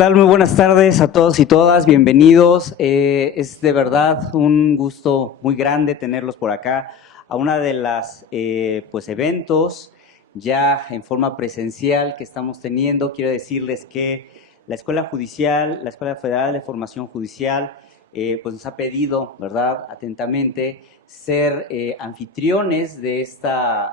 tal? Muy buenas tardes a todos y todas, bienvenidos. Es de verdad un gusto muy grande tenerlos por acá a una de las eventos ya en forma presencial que estamos teniendo. Quiero decirles que la Escuela Judicial, la Escuela Federal de Formación Judicial, pues nos ha pedido, ¿verdad?, atentamente, ser anfitriones de esta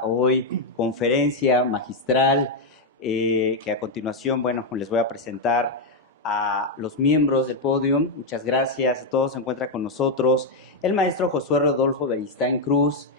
hoy conferencia magistral, que a continuación, bueno, les voy a presentar a los miembros del podium. Muchas gracias a todos. Se encuentra con nosotros el maestro Josué Rodolfo Beristain Cruz.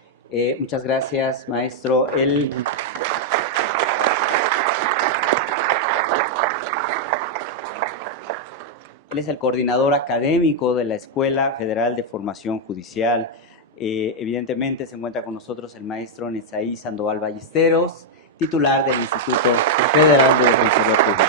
Muchas gracias, maestro. Él es el coordinador académico de la Escuela Federal de Formación Judicial. Evidentemente se encuentra con nosotros el maestro Netzaí Sandoval Ballesteros, titular del Instituto Federal de Defensoría Pública.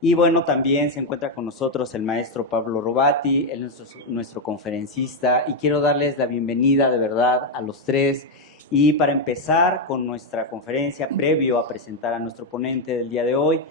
Y bueno, también se encuentra con nosotros el maestro Pablo Robati, él es nuestro conferencista, y quiero darles la bienvenida de verdad a los tres. Y para empezar con nuestra conferencia, previo a presentar a nuestro ponente del día de hoy,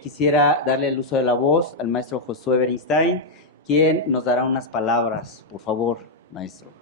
quisiera darle el uso de la voz al maestro Josué Beristain, quien nos dará unas palabras. Por favor, maestro.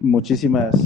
Muchísimas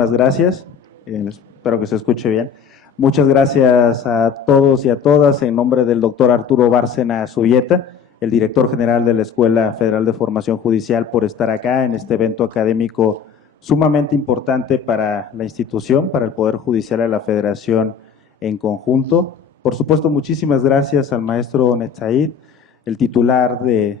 gracias. Espero que se escuche bien. Muchas gracias a todos y a todas en nombre del doctor Arturo Bárcena Zubieta, el director general de la Escuela Federal de Formación Judicial, por estar acá en este evento académico sumamente importante para la institución, para el Poder Judicial de la Federación en conjunto. Por supuesto, muchísimas gracias al maestro Netzaí, el titular del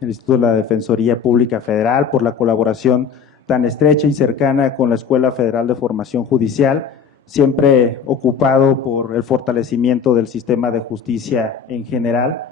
Instituto de la Defensoría Pública Federal, por la colaboración tan estrecha y cercana con la Escuela Federal de Formación Judicial, siempre ocupado por el fortalecimiento del sistema de justicia en general.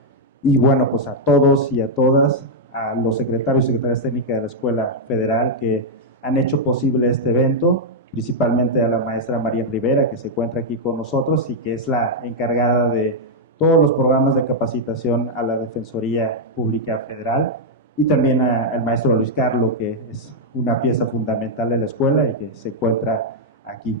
Y bueno, pues a todos y a todas, a los secretarios y secretarias técnicas de la Escuela Federal que han hecho posible este evento, principalmente a la maestra María Rivera, que se encuentra aquí con nosotros y que es la encargada de todos los programas de capacitación a la Defensoría Pública Federal, y también al maestro Luis Carlos, que es una pieza fundamental de la escuela y que se encuentra aquí.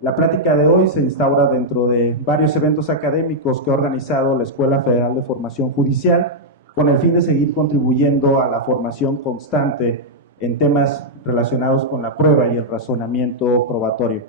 La plática de hoy se instaura dentro de varios eventos académicos que ha organizado la Escuela Federal de Formación Judicial, con el fin de seguir contribuyendo a la formación constante en temas relacionados con la prueba y el razonamiento probatorio.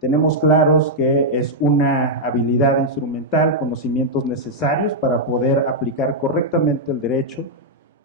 Tenemos claros que es una habilidad instrumental, conocimientos necesarios para poder aplicar correctamente el derecho,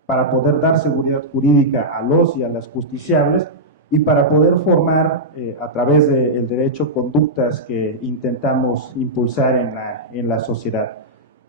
para poder dar seguridad jurídica a los y a las justiciables y para poder formar a través del derecho conductas que intentamos impulsar en la sociedad.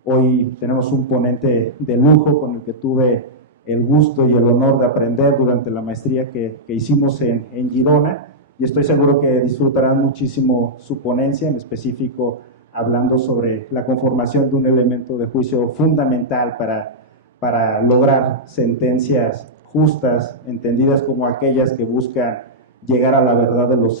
Hoy tenemos un ponente de lujo con el que tuve el gusto y el honor de aprender durante la maestría que hicimos en Girona, y estoy seguro que disfrutarán muchísimo su ponencia, en específico hablando sobre la conformación de un elemento de juicio fundamental para lograr sentencias justas, entendidas como aquellas que buscan llegar a la verdad de los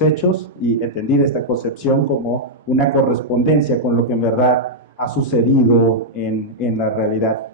hechos, y entendida esta concepción como una correspondencia con lo que en verdad ha sucedido en la realidad.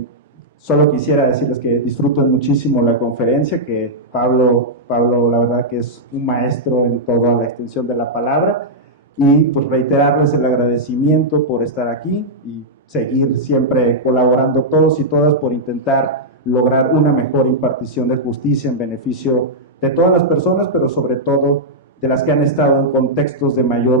Solo quisiera decirles que disfruto muchísimo la conferencia, que Pablo la verdad que es un maestro en toda la extensión de la palabra, y pues reiterarles el agradecimiento por estar aquí y seguir siempre colaborando todos y todas por intentar lograr una mejor impartición de justicia en beneficio de todas las personas, pero sobre todo de las que han estado en contextos de mayor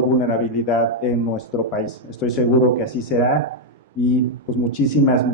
vulnerabilidad en nuestro país. Estoy seguro que así será, y pues muchísimas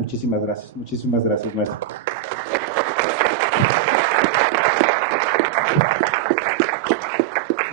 gracias. Muchísimas gracias, maestro.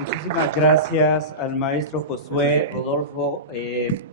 Muchísimas gracias al maestro Josué Rodolfo.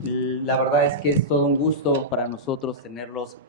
La verdad es que es todo un gusto para nosotros tenerlos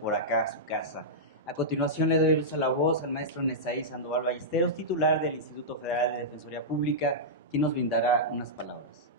por acá a su casa. A continuación le doy el uso a la voz al maestro Netzaí Sandoval Ballesteros, titular del Instituto Federal de Defensoría Pública, quien nos brindará unas palabras.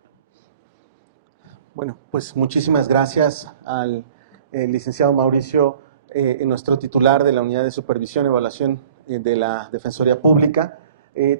Bueno, pues muchísimas gracias al licenciado Mauricio, nuestro titular de la Unidad de Supervisión y Evaluación de la Defensoría Pública.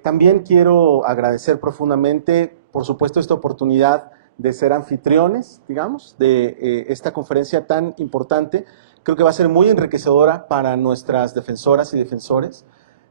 También quiero agradecer profundamente, por supuesto, esta oportunidad de ser anfitriones, digamos, de esta conferencia tan importante. Creo que va a ser muy enriquecedora para nuestras defensoras y defensores.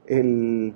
El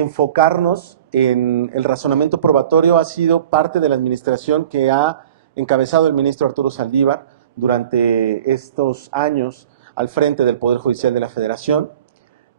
enfocarnos en el razonamiento probatorio ha sido parte de la administración que ha encabezado el ministro Arturo Saldívar durante estos años al frente del Poder Judicial de la Federación.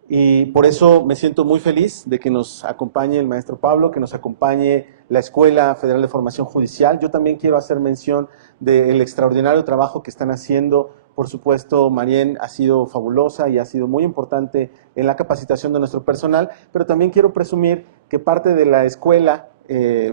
Y por eso me siento muy feliz de que nos acompañe el maestro Pablo, que nos acompañe la Escuela Federal de Formación Judicial. Yo también quiero hacer mención del extraordinario trabajo que están haciendo. Por supuesto, Marien ha sido fabulosa y ha sido muy importante en la capacitación de nuestro personal, pero también quiero presumir que parte de la escuela,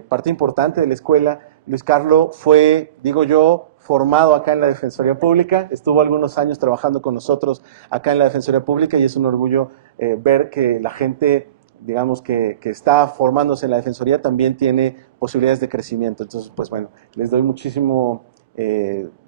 parte importante de la escuela, Luis Carlos fue, digo yo, formado acá en la Defensoría Pública, estuvo algunos años trabajando con nosotros acá en la Defensoría Pública y es un orgullo ver que la gente, digamos, que está formándose en la Defensoría también tiene posibilidades de crecimiento. Entonces, pues bueno, les doy muchísimo,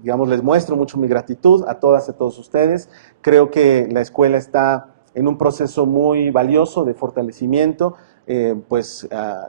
digamos, les muestro mucho mi gratitud a todas y a todos ustedes. Creo que la escuela está en un proceso muy valioso de fortalecimiento,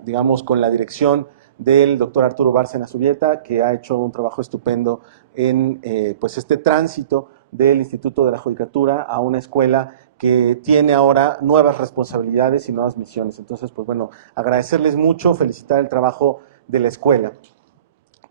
digamos, con la dirección del doctor Arturo Bárcena Subieta, que ha hecho un trabajo estupendo en pues este tránsito del Instituto de la Judicatura a una escuela que tiene ahora nuevas responsabilidades y nuevas misiones. Entonces, pues bueno, agradecerles mucho, felicitar el trabajo de la escuela.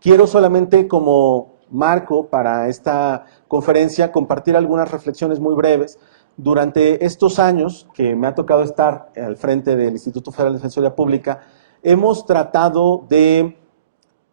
Quiero solamente como marco para esta conferencia compartir algunas reflexiones muy breves. Durante estos años que me ha tocado estar al frente del Instituto Federal de Defensoría Pública, hemos tratado de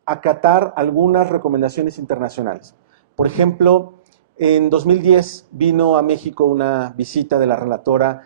acatar algunas recomendaciones internacionales. Por ejemplo, en 2010 vino a México una visita de la relatora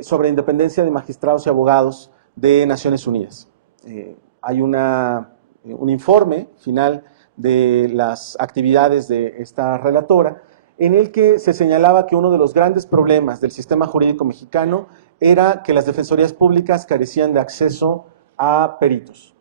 sobre independencia de magistrados y abogados de Naciones Unidas. Hay un informe final de las actividades de esta relatora en el que se señalaba que uno de los grandes problemas del sistema jurídico mexicano era que las defensorías públicas carecían de acceso a peritos.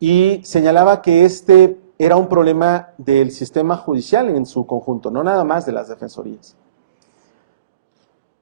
Y señalaba que este era un problema del sistema judicial en su conjunto, no nada más de las defensorías.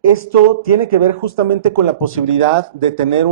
Esto tiene que ver justamente con la posibilidad de tener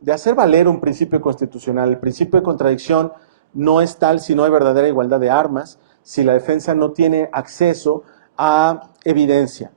de hacer valer un principio constitucional. El principio de contradicción no es tal si no hay verdadera igualdad de armas, si la defensa no tiene acceso a evidencia.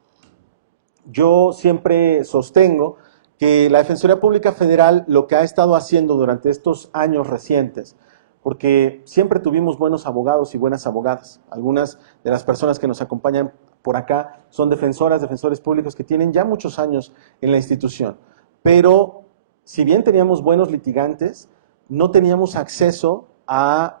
Yo siempre sostengo que la Defensoría Pública Federal lo que ha estado haciendo durante estos años recientes, porque siempre tuvimos buenos abogados y buenas abogadas. Algunas de las personas que nos acompañan por acá son defensores públicos que tienen ya muchos años en la institución. Pero si bien teníamos buenos litigantes, no teníamos acceso a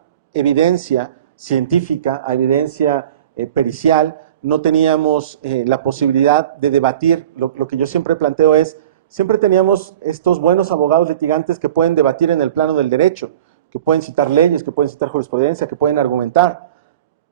evidencia científica, a evidencia pericial, no teníamos la posibilidad de debatir. Lo que yo siempre planteo es, siempre teníamos estos buenos abogados litigantes que pueden debatir en el plano del derecho, que pueden citar leyes, que pueden citar jurisprudencia, que pueden argumentar,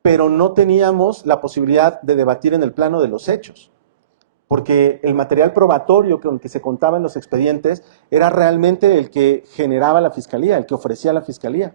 pero no teníamos la posibilidad de debatir en el plano de los hechos, porque el material probatorio con el que se contaba en los expedientes era realmente el que generaba la Fiscalía, el que ofrecía la Fiscalía.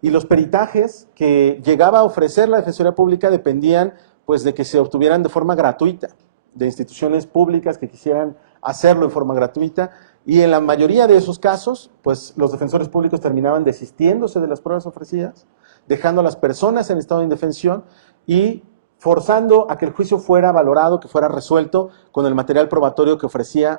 Y los peritajes que llegaba a ofrecer la Defensoría Pública dependían pues, de que se obtuvieran de forma gratuita, de instituciones públicas que quisieran hacerlo en forma gratuita, y en la mayoría de esos casos, pues los defensores públicos terminaban desistiéndose de las pruebas ofrecidas, dejando a las personas en estado de indefensión y forzando a que el juicio fuera valorado, que fuera resuelto con el material probatorio que ofrecía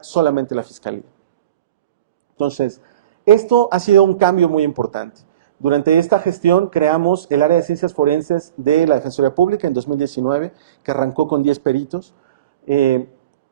solamente la Fiscalía. Entonces, esto ha sido un cambio muy importante. Durante esta gestión creamos el área de ciencias forenses de la Defensoría Pública en 2019, que arrancó con 10 peritos.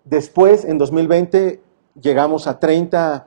Después, en 2020, llegamos a 30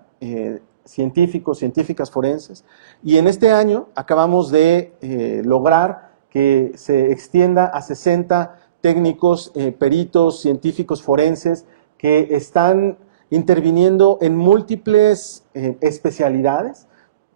científicas forenses. Y en este año acabamos de lograr que se extienda a 60 técnicos, peritos, científicos forenses que están interviniendo en múltiples especialidades: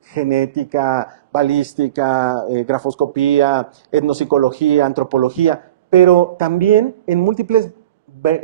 genética, balística, grafoscopía, etnopsicología, antropología, pero también en múltiples,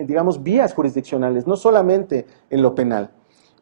digamos, vías jurisdiccionales, no solamente en lo penal.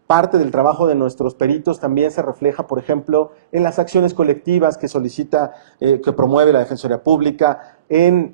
Parte del trabajo de nuestros peritos también se refleja, por ejemplo, en las acciones colectivas que que promueve la Defensoría Pública, en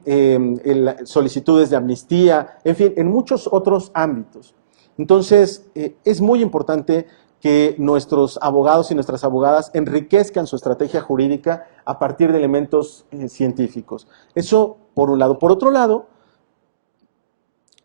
solicitudes de amnistía, en fin, en muchos otros ámbitos. Entonces, es muy importante que nuestros abogados y nuestras abogadas enriquezcan su estrategia jurídica a partir de elementos científicos. Eso por un lado. Por otro lado,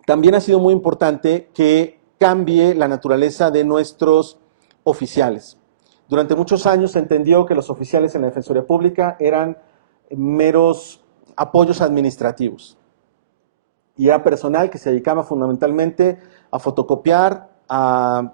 también ha sido muy importante que cambie la naturaleza de nuestros oficiales. Durante muchos años se entendió que los oficiales en la Defensoría Pública eran meros apoyos administrativos. Y era personal que se dedicaba fundamentalmente a fotocopiar, a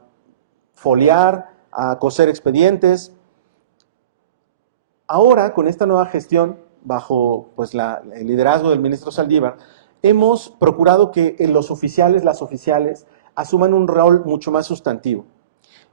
foliar, a coser expedientes. Ahora, con esta nueva gestión, bajo pues, el liderazgo del ministro Saldívar, hemos procurado que los oficiales, las oficiales, asuman un rol mucho más sustantivo.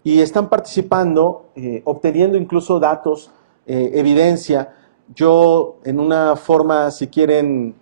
Y están participando, obteniendo incluso datos, evidencia. Yo, en una forma, si quieren,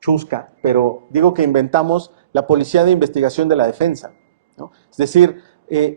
chusca, pero digo que inventamos la Policía de Investigación de la Defensa, ¿no? Es decir,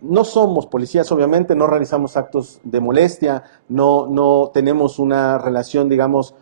no somos policías, obviamente, no realizamos actos de molestia, no tenemos una relación, digamos,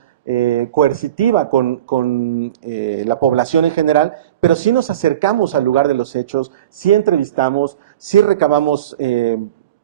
coercitiva con la población en general, pero sí nos acercamos al lugar de los hechos, sí entrevistamos, sí recabamos,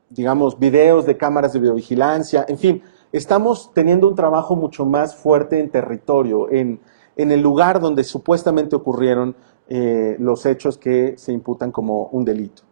digamos, videos de cámaras de videovigilancia, en fin, estamos teniendo un trabajo mucho más fuerte en territorio, en el lugar donde supuestamente ocurrieron los hechos que se imputan como un delito.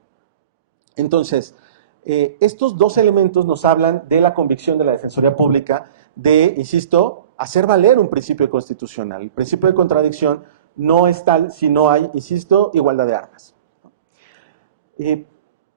Entonces, estos dos elementos nos hablan de la convicción de la Defensoría Pública de, insisto, hacer valer un principio constitucional. El principio de contradicción no es tal si no hay, insisto, igualdad de armas.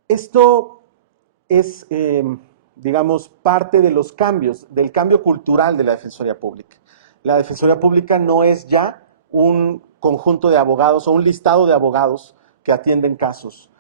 Esto es, digamos, parte de los cambios, del cambio cultural de la Defensoría Pública. La Defensoría Pública no es ya un conjunto de abogados o un listado de abogados que atienden casos.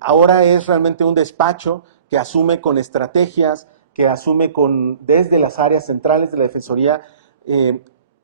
Ahora es realmente un despacho que asume con estrategias, que asume desde las áreas centrales de la Defensoría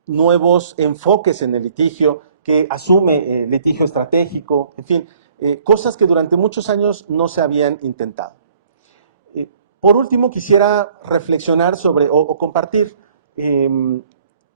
nuevos enfoques en el litigio, que asume litigio estratégico, en fin, cosas que durante muchos años no se habían intentado. Por último, quisiera reflexionar sobre o compartir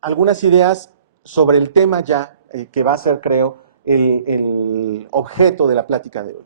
algunas ideas sobre el tema ya que va a ser, creo, el objeto de la plática de hoy.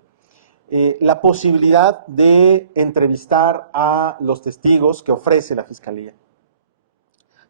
La posibilidad de entrevistar a los testigos que ofrece la Fiscalía.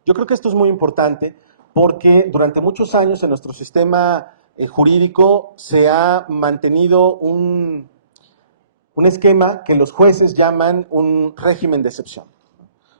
Yo creo que esto es muy importante porque durante muchos años en nuestro sistema jurídico se ha mantenido un esquema que los jueces llaman un régimen de excepción,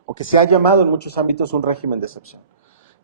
o que se ha llamado en muchos ámbitos un régimen de excepción.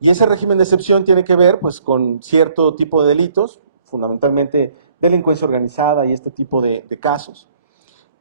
Y ese régimen de excepción tiene que ver pues, con cierto tipo de delitos, fundamentalmente delincuencia organizada y este tipo de casos,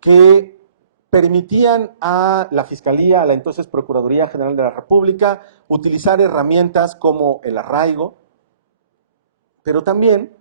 que permitían a la Fiscalía, a la entonces Procuraduría General de la República, utilizar herramientas como el arraigo, pero también,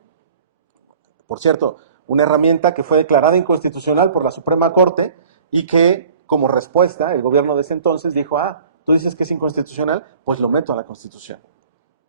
por cierto, una herramienta que fue declarada inconstitucional por la Suprema Corte y que, como respuesta, el gobierno de ese entonces dijo, tú dices que es inconstitucional, pues lo meto a la Constitución.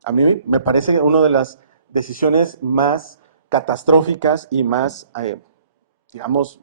A mí me parece una de las decisiones más catastróficas y más, digamos,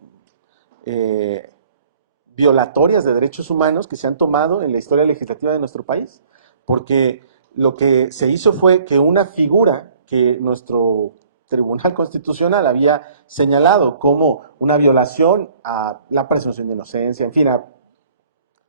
violatorias de derechos humanos que se han tomado en la historia legislativa de nuestro país. Porque lo que se hizo fue que una figura que nuestro Tribunal Constitucional había señalado como una violación a la presunción de inocencia, en fin, a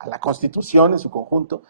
la Constitución en su conjunto,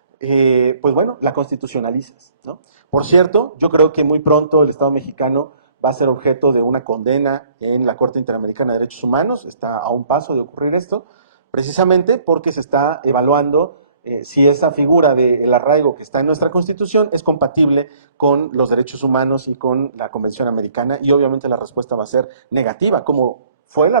pues bueno, la constitucionalizas, ¿no? Por cierto, yo creo que muy pronto el Estado mexicano va a ser objeto de una condena en la Corte Interamericana de Derechos Humanos, está a un paso de ocurrir esto, precisamente porque se está evaluando si esa figura del arraigo que está en nuestra Constitución es compatible con los derechos humanos y con la Convención Americana, y obviamente la respuesta va a ser negativa, como fue la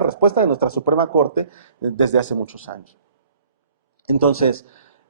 respuesta de nuestra Suprema Corte desde hace muchos años. Entonces,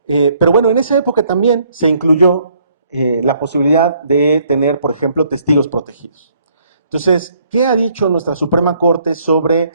pero bueno, en esa época también se incluyó la posibilidad de tener, por ejemplo, testigos protegidos. Entonces, ¿qué ha dicho nuestra Suprema Corte sobre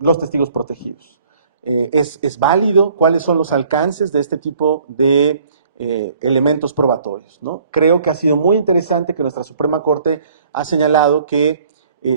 los testigos protegidos? ¿Es válido? ¿Cuáles son los alcances de este tipo de elementos probatorios, ¿no? Creo que ha sido muy interesante que nuestra Suprema Corte ha señalado que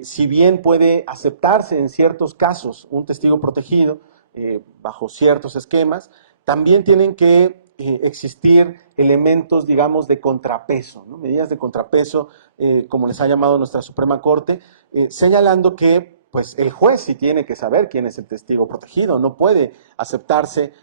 si bien puede aceptarse en ciertos casos un testigo protegido bajo ciertos esquemas, también tienen que existir elementos, digamos, de contrapeso, ¿no? Medidas de contrapeso, como les ha llamado nuestra Suprema Corte, señalando que pues, el juez sí tiene que saber quién es el testigo protegido, no puede aceptarse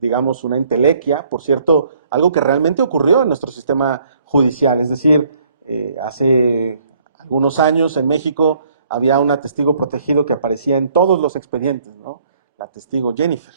digamos, una entelequia, por cierto, algo que realmente ocurrió en nuestro sistema judicial, es decir, hace algunos años en México había una testigo protegido que aparecía en todos los expedientes, ¿no? La testigo Jennifer.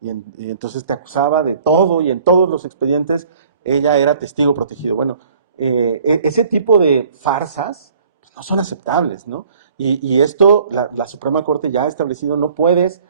Y entonces te acusaba de todo y en todos los expedientes ella era testigo protegido. Bueno, ese tipo de farsas pues, no son aceptables, ¿no? Y esto la Suprema Corte ya ha establecido, no puedes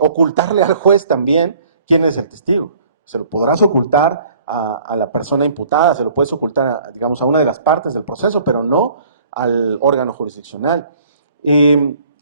ocultarle al juez también quién es el testigo. Se lo podrás ocultar a la persona imputada, se lo puedes ocultar, digamos, a una de las partes del proceso, pero no al órgano jurisdiccional.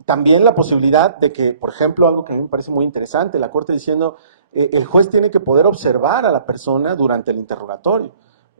También la posibilidad de que, por ejemplo, algo que a mí me parece muy interesante, la Corte diciendo, el juez tiene que poder observar a la persona durante el interrogatorio.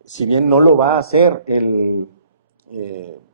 Si bien no lo va a hacer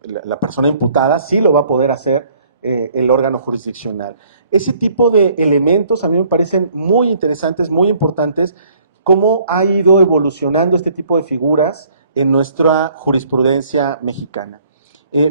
la persona imputada, sí lo va a poder hacer el órgano jurisdiccional. Ese tipo de elementos a mí me parecen muy interesantes, muy importantes, cómo ha ido evolucionando este tipo de figuras en nuestra jurisprudencia mexicana.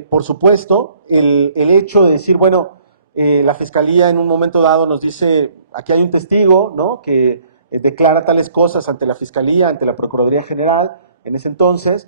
Por supuesto, el hecho de decir, bueno, la Fiscalía en un momento dado nos dice, aquí hay un testigo, ¿no?, que declara tales cosas ante la Fiscalía, ante la Procuraduría General, en ese entonces,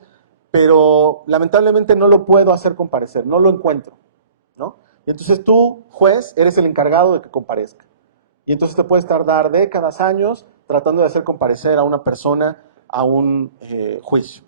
pero lamentablemente no lo puedo hacer comparecer, no lo encuentro, ¿no? Y entonces tú, juez, eres el encargado de que comparezca. Y entonces te puedes tardar décadas, años, tratando de hacer comparecer a una persona a un juicio.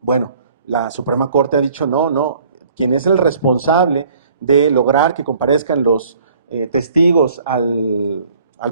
Bueno, la Suprema Corte ha dicho no, quien es el responsable de lograr que comparezcan los testigos al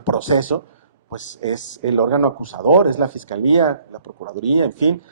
proceso, pues es el órgano acusador, es la Fiscalía, la Procuraduría, en fin,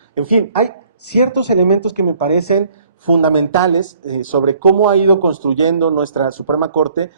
hay ciertos elementos que me parecen fundamentales sobre cómo ha ido construyendo nuestra Suprema Corte,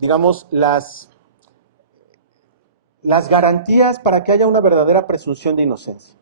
digamos, las garantías para que haya una verdadera presunción de inocencia.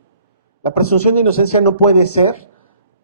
La presunción de inocencia no puede ser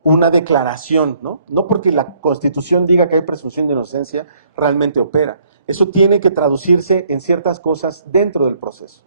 una declaración, ¿no? No porque la Constitución diga que hay presunción de inocencia, realmente opera. Eso tiene que traducirse en ciertas cosas dentro del proceso.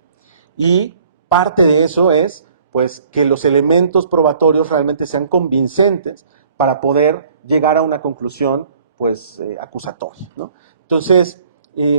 Y parte de eso es, pues, que los elementos probatorios realmente sean convincentes para poder llegar a una conclusión, pues, acusatoria, ¿no? Entonces,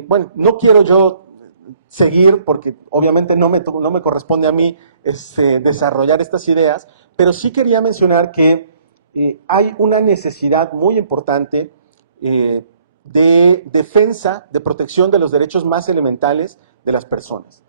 bueno, no quiero yo seguir, porque obviamente no me corresponde a mí desarrollar estas ideas, pero sí quería mencionar que hay una necesidad muy importante de defensa, de protección de los derechos más elementales de las personas.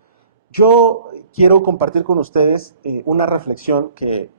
Yo quiero compartir con ustedes una reflexión que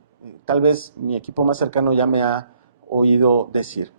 tal vez mi equipo más cercano ya me ha oído decir,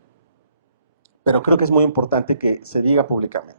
pero creo que es muy importante que se diga públicamente.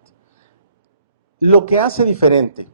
Lo que hace diferente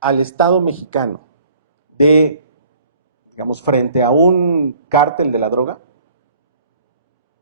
al Estado mexicano digamos, frente a un cártel de la droga,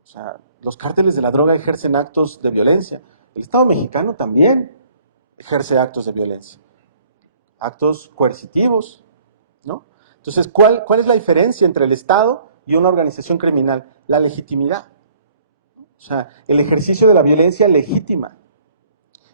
o sea, los cárteles de la droga ejercen actos de violencia. El Estado mexicano también ejerce actos de violencia, actos coercitivos, ¿no? Entonces, ¿cuál es la diferencia entre el Estado y una organización criminal? La legitimidad. O sea, el ejercicio de la violencia legítima.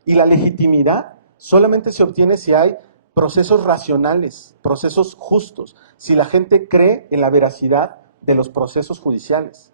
Y la legitimidad solamente se obtiene si hay procesos racionales, procesos justos, si la gente cree en la veracidad de los procesos judiciales.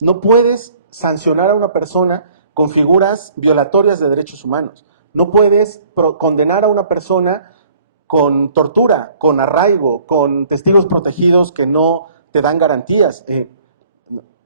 No puedes sancionar a una persona con figuras violatorias de derechos humanos. No puedes condenar a una persona con tortura, con arraigo, con testigos protegidos que no te dan garantías.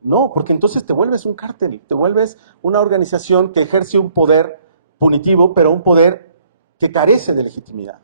No, porque entonces te vuelves un cártel, te vuelves una organización que ejerce un poder punitivo, pero un poder que carece de legitimidad.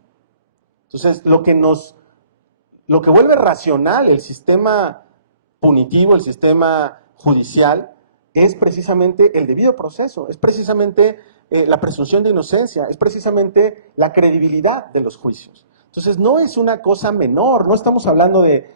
Entonces, lo que vuelve racional el sistema punitivo, el sistema judicial, es precisamente el debido proceso, es precisamente la presunción de inocencia, es precisamente la credibilidad de los juicios. Entonces, no es una cosa menor, no estamos hablando de,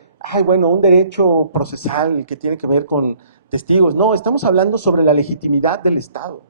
un derecho procesal que tiene que ver con testigos, no, estamos hablando sobre la legitimidad del Estado.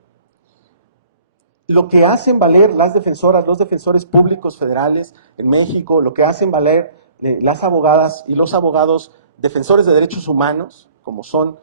Lo que hacen valer las defensoras, los defensores públicos federales en México, lo que hacen valer las abogadas y los abogados defensores de derechos humanos, como son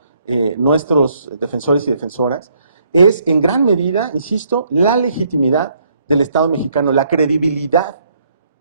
nuestros defensores y defensoras, es en gran medida, insisto, la legitimidad del Estado mexicano, la credibilidad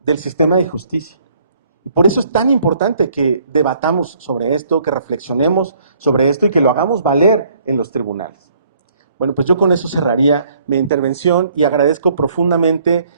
del sistema de justicia. Y por eso es tan importante que debatamos sobre esto, que reflexionemos sobre esto y que lo hagamos valer en los tribunales. Bueno, pues yo con eso cerraría mi intervención y agradezco profundamente,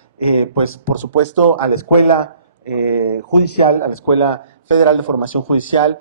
pues por supuesto, a la Escuela Judicial, a la Escuela Federal de Formación Judicial,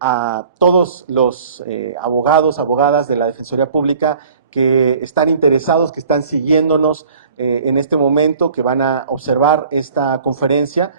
a todos los abogados, abogadas de la Defensoría Pública que están interesados, que están siguiéndonos en este momento, que van a observar esta conferencia.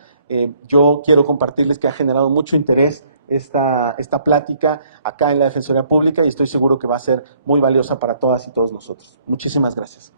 Yo quiero compartirles que ha generado mucho interés esta plática acá en la Defensoría Pública y estoy seguro que va a ser muy valiosa para todas y todos nosotros. Muchísimas gracias.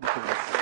Muchas gracias.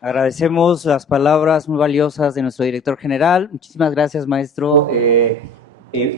Agradecemos las palabras muy valiosas de nuestro director general. Muchísimas gracias, maestro.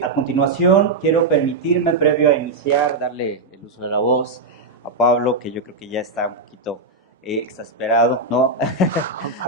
A continuación, quiero permitirme, previo a iniciar, darle el uso de la voz a Pablo, que yo creo que ya está un poquito exasperado, ¿no?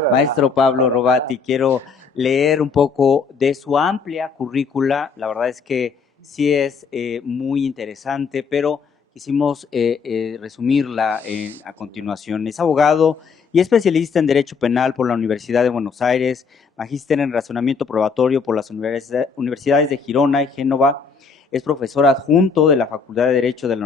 Maestro Pablo Robati, quiero leer un poco de su amplia currícula. La verdad es que sí es muy interesante, pero quisimos resumirla a continuación. Es abogado y especialista en Derecho Penal por la Universidad de Buenos Aires, magíster en Razonamiento Probatorio por las Universidades de Girona y Génova, es profesor adjunto de la Facultad de Derecho de la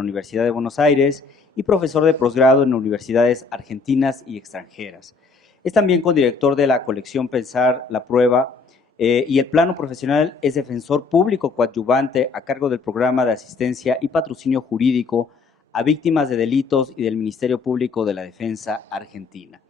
Universidad de Buenos Aires y profesor de posgrado en universidades argentinas y extranjeras. Es también codirector de la colección Pensar la Prueba y el plano profesional es defensor público coadyuvante a cargo del programa de asistencia y patrocinio jurídico a víctimas de delitos y del Ministerio Público de la Defensa Argentina.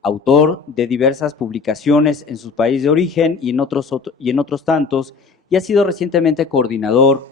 Autor de diversas publicaciones en su país de origen y en otros tantos, y ha sido recientemente coordinador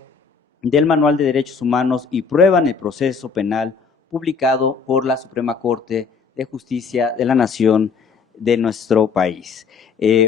del Manual de Derechos Humanos y Prueba en el Proceso Penal, publicado por la Suprema Corte de Justicia de la Nación de nuestro país.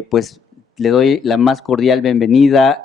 Pues le doy la más cordial bienvenida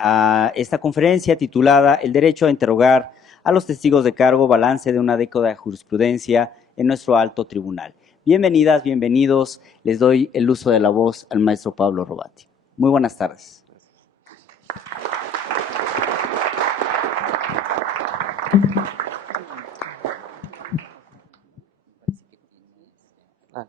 a esta conferencia titulada El derecho a interrogar a los testigos de cargo, balance de una década de jurisprudencia en nuestro alto tribunal. Bienvenidas, bienvenidos. Les doy el uso de la voz al maestro Pablo Robati. Muy buenas tardes.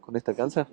¿Con esta alcanza?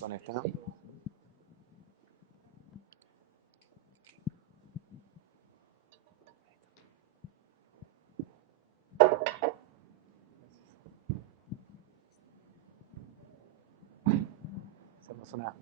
Con esta, ¿no? Hacemos una...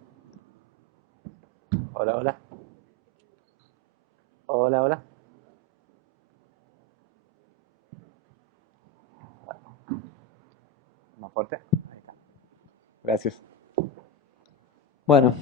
Hola, hola. Hola, hola. Más fuerte. Ahí está. Gracias. Bueno,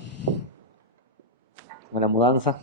una mudanza.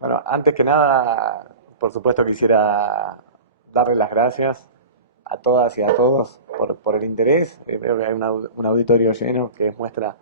Bueno, antes que nada, por supuesto quisiera darle las gracias a todas y a todos por el interés. Veo que hay un auditorio lleno que muestra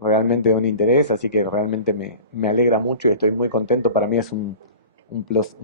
realmente un interés, así que realmente me alegra mucho y estoy muy contento. Para mí es un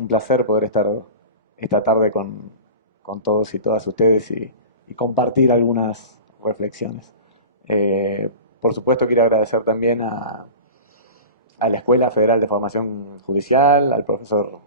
placer poder estar esta tarde con todos y todas ustedes y compartir algunas reflexiones. Por supuesto quiero agradecer también a la Escuela Federal de Formación Judicial, al profesor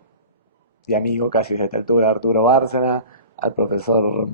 y amigo casi desde esta altura Arturo Bárcena, al profesor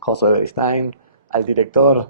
José Edelstein, al director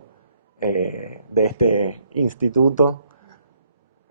de este instituto.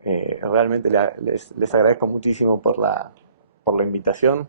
Realmente les agradezco muchísimo por la invitación.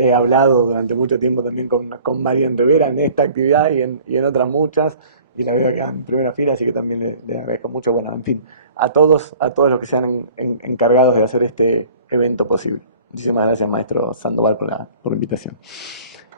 He hablado durante mucho tiempo también con Marian Rivera en esta actividad y en otras muchas, y la veo acá en primera fila, así que también les agradezco mucho. Bueno, en fin, a todos los que se han encargado de hacer este evento posible. Muchísimas gracias, maestro Sandoval, por la invitación.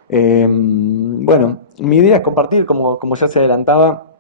Bueno, mi idea es compartir, como ya se adelantaba,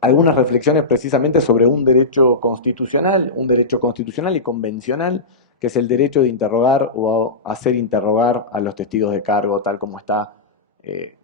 algunas reflexiones precisamente sobre un derecho constitucional y convencional, que es el derecho de interrogar o hacer interrogar a los testigos de cargo, tal como está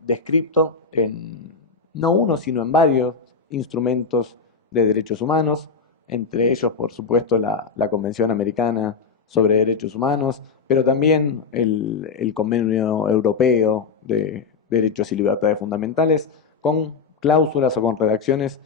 descrito en no uno, sino en varios instrumentos de derechos humanos, entre ellos, por supuesto, la Convención Americana sobre Derechos Humanos, pero también el Convenio Europeo de Derechos y Libertades Fundamentales, con cláusulas o con redacciones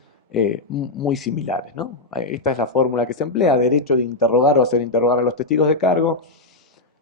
muy similares, ¿no? Esta es la fórmula que se emplea: derecho de interrogar o hacer interrogar a los testigos de cargo.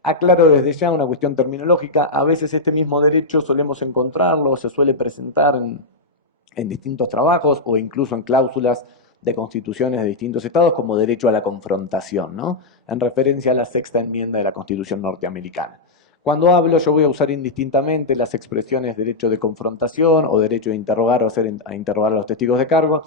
Aclaro desde ya una cuestión terminológica: a veces este mismo derecho solemos encontrarlo, se suele presentar en distintos trabajos o incluso en cláusulas de constituciones de distintos estados como derecho a la confrontación, ¿no? En referencia a la sexta enmienda de la Constitución norteamericana. Cuando hablo, yo voy a usar indistintamente las expresiones derecho de confrontación o derecho de interrogar o a interrogar a los testigos de cargo.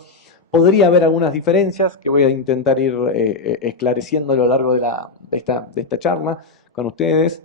Podría haber algunas diferencias que voy a intentar ir esclareciendo a lo largo de esta charla con ustedes,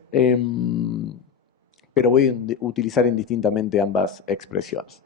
pero voy a utilizar indistintamente ambas expresiones.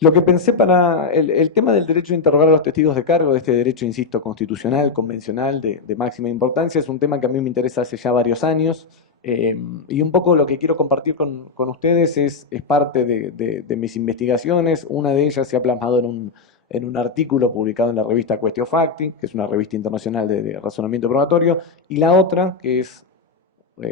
Lo que pensé para el tema del derecho a interrogar a los testigos de cargo, de este derecho, insisto, constitucional, convencional, de máxima importancia, es un tema que a mí me interesa hace ya varios años, y un poco lo que quiero compartir con ustedes es parte de mis investigaciones. Una de ellas se ha plasmado en un artículo publicado en la revista Quaestio Facti, que es una revista internacional de razonamiento probatorio, y la otra, que es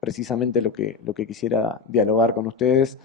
precisamente lo que quisiera dialogar con ustedes,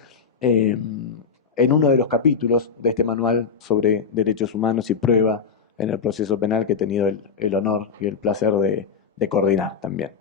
en uno de los capítulos de este manual sobre derechos humanos y prueba en el proceso penal que he tenido el honor y el placer de coordinar también.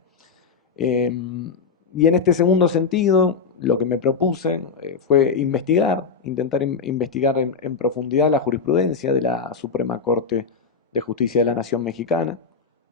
Y en este segundo sentido, lo que me propuse fue intentar investigar en profundidad la jurisprudencia de la Suprema Corte de Justicia de la Nación Mexicana.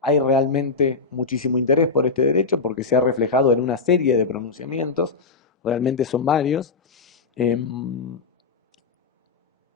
Hay realmente muchísimo interés por este derecho porque se ha reflejado en una serie de pronunciamientos, realmente son varios,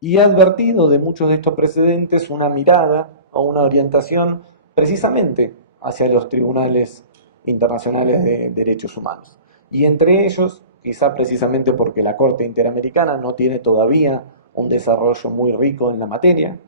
y he advertido de muchos de estos precedentes una mirada o una orientación precisamente hacia los tribunales internacionales de derechos humanos. Y entre ellos, quizá precisamente porque la Corte Interamericana no tiene todavía un desarrollo muy rico en la materia,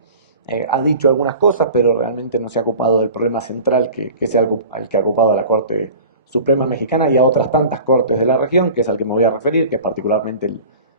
ha dicho algunas cosas, pero realmente no se ha ocupado del problema central que ha ocupado a la Corte Suprema Mexicana y a otras tantas cortes de la región, que es al que me voy a referir, que es particularmente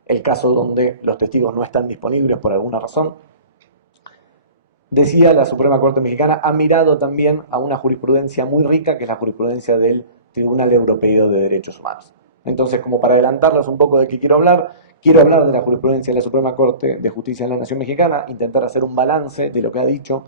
el caso donde los testigos no están disponibles por alguna razón. Decía, la Suprema Corte Mexicana ha mirado también a una jurisprudencia muy rica, que es la jurisprudencia del Tribunal Europeo de Derechos Humanos. Entonces, como para adelantarles un poco de qué quiero hablar de la jurisprudencia de la Suprema Corte de Justicia de la Nación Mexicana, intentar hacer un balance de lo que ha dicho,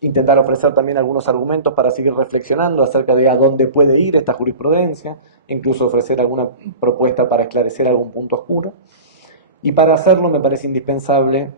intentar ofrecer también algunos argumentos para seguir reflexionando acerca de a dónde puede ir esta jurisprudencia, incluso ofrecer alguna propuesta para esclarecer algún punto oscuro. Y para hacerlo me parece indispensable,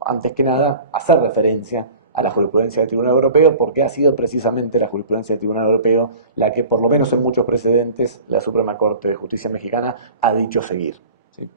antes que nada, hacer referencia a la jurisprudencia del Tribunal Europeo, porque ha sido precisamente la jurisprudencia del Tribunal Europeo la que, por lo menos en muchos precedentes, la Suprema Corte de Justicia Mexicana ha dicho seguir. ¿Sí?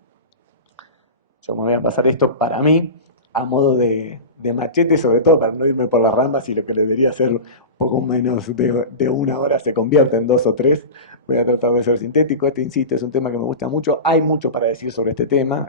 Yo me voy a pasar esto para mí, a modo de machete, sobre todo para no irme por las ramas y lo que le debería ser un poco menos de una hora se convierte en 2 o 3. Voy a tratar de ser sintético. Insisto, es un tema que me gusta mucho. Hay mucho para decir sobre este tema.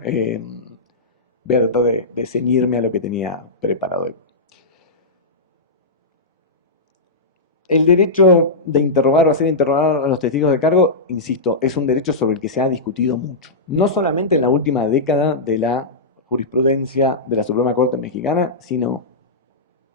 Voy a tratar de ceñirme a lo que tenía preparado hoy. El derecho de interrogar o hacer interrogar a los testigos de cargo, insisto, es un derecho sobre el que se ha discutido mucho. No solamente en la última década de la jurisprudencia de la Suprema Corte Mexicana, sino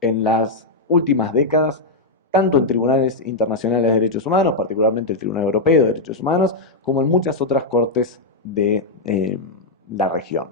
en las últimas décadas, tanto en tribunales internacionales de derechos humanos, particularmente el Tribunal Europeo de Derechos Humanos, como en muchas otras cortes de la región.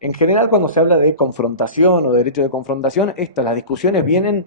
En general, cuando se habla de confrontación o de derecho de confrontación, las discusiones vienen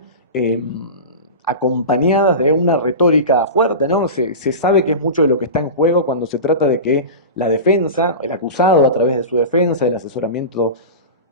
acompañadas de una retórica fuerte, ¿no? Se sabe que es mucho de lo que está en juego cuando se trata de que la defensa, el acusado a través de su defensa, el asesoramiento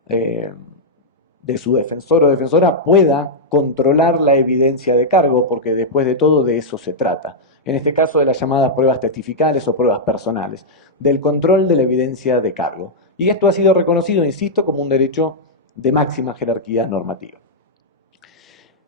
de su defensor o defensora, pueda controlar la evidencia de cargo, porque después de todo de eso se trata. En este caso de las llamadas pruebas testificales o pruebas personales, del control de la evidencia de cargo. Y esto ha sido reconocido, insisto, como un derecho de máxima jerarquía normativa.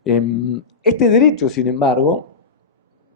Este derecho, sin embargo,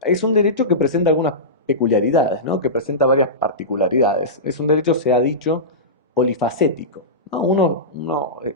es un derecho que presenta algunas peculiaridades, ¿no? Que presenta varias particularidades. Es un derecho, se ha dicho, polifacético, ¿no? Uno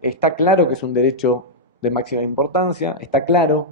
está claro que es un derecho de máxima importancia, está claro,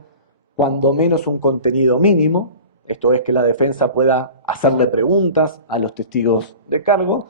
cuando menos un contenido mínimo, esto es que la defensa pueda hacerle preguntas a los testigos de cargo,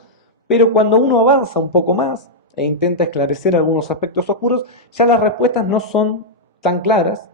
pero cuando uno avanza un poco más e intenta esclarecer algunos aspectos oscuros, ya las respuestas no son tan claras,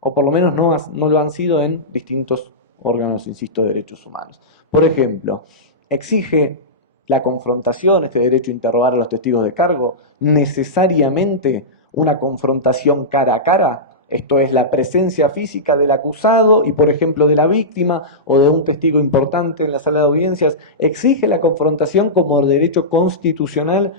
o por lo menos no lo han sido en distintos órganos, insisto, de derechos humanos. Por ejemplo, exige la confrontación, este derecho a interrogar a los testigos de cargo, necesariamente una confrontación cara a cara, Esto es la presencia física del acusado y, por ejemplo, de la víctima o de un testigo importante en la sala de audiencias. ¿Exige la confrontación como derecho constitucional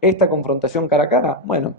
esta confrontación cara a cara? Bueno,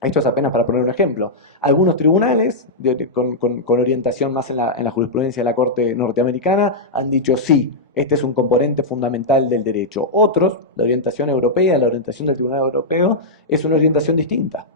esto es apenas para poner un ejemplo. Algunos tribunales, con orientación más en la jurisprudencia de la Corte norteamericana, han dicho sí, este es un componente fundamental del derecho. Otros, la orientación europea, la orientación del Tribunal Europeo, es una orientación distinta.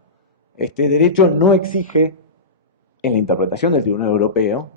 Este derecho no exige, en la interpretación del Tribunal Europeo,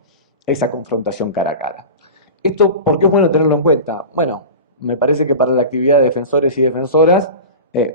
esa confrontación cara a cara. ¿Esto por qué es bueno tenerlo en cuenta? Bueno, me parece que para la actividad de defensores y defensoras,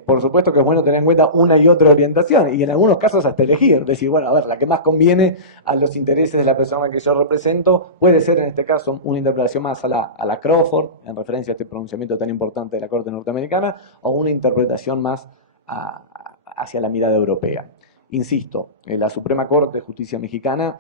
por supuesto que es bueno tener en cuenta una y otra orientación, y en algunos casos hasta elegir, decir, bueno, a ver, la que más conviene a los intereses de la persona que yo represento, puede ser en este caso una interpretación más a la Crawford, en referencia a este pronunciamiento tan importante de la Corte norteamericana, o una interpretación más hacia la mirada europea. Insisto, la Suprema Corte de Justicia Mexicana,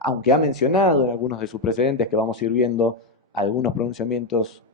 aunque ha mencionado en algunos de sus precedentes, que vamos a ir viendo algunos pronunciamientos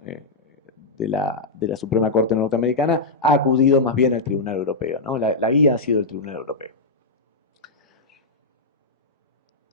de la Suprema Corte norteamericana, ha acudido más bien al Tribunal Europeo, ¿no? La guía ha sido el Tribunal Europeo.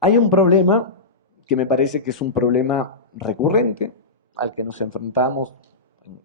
Hay un problema que me parece que es un problema recurrente al que nos enfrentamos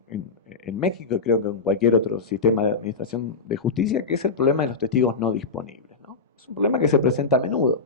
en México y creo que en cualquier otro sistema de administración de justicia, que es el problema de los testigos no disponibles, ¿no? Es un problema que se presenta a menudo.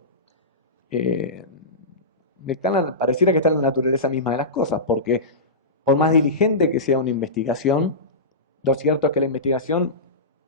Pareciera que está en la naturaleza misma de las cosas, porque por más diligente que sea una investigación, lo cierto es que la investigación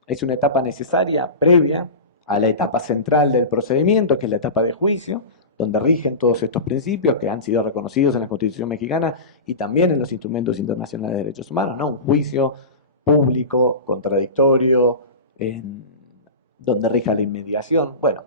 es una etapa necesaria, previa a la etapa central del procedimiento, que es la etapa de juicio, donde rigen todos estos principios que han sido reconocidos en la Constitución mexicana y también en los instrumentos internacionales de derechos humanos, ¿no? Un juicio público, contradictorio, donde rija la inmediación. Bueno,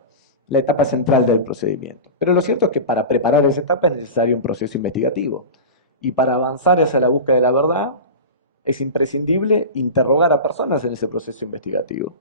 la etapa central del procedimiento. Pero lo cierto es que para preparar esa etapa es necesario un proceso investigativo. Y para avanzar hacia la búsqueda de la verdad, es imprescindible interrogar a personas en ese proceso investigativo.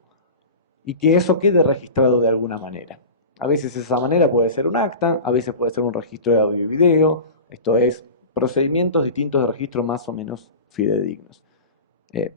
Y que eso quede registrado de alguna manera. A veces esa manera puede ser un acta, a veces puede ser un registro de audio y video, esto es, procedimientos distintos de registro más o menos fidedignos.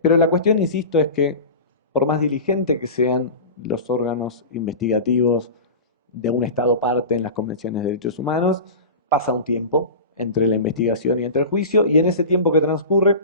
Pero la cuestión, insisto, es que por más diligente que sean los órganos investigativos de un Estado parte en las convenciones de derechos humanos, pasa un tiempo entre la investigación y entre el juicio, y en ese tiempo que transcurre,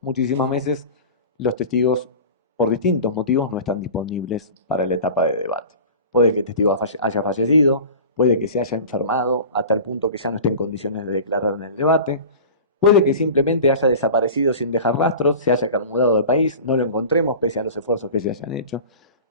muchísimas veces los testigos, por distintos motivos, no están disponibles para la etapa de debate. Puede que el testigo haya fallecido, puede que se haya enfermado a tal punto que ya no esté en condiciones de declarar en el debate, puede que simplemente haya desaparecido sin dejar rastros, se haya mudado de país, no lo encontremos pese a los esfuerzos que se hayan hecho,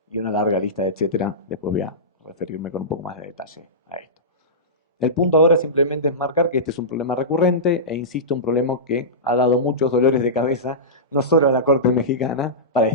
y una larga lista de etcétera. Después voy a referirme con un poco más de detalle a esto. El punto ahora simplemente es marcar que este es un problema recurrente e insisto, un problema que ha dado muchos dolores de cabeza, no solo a la Corte mexicana, para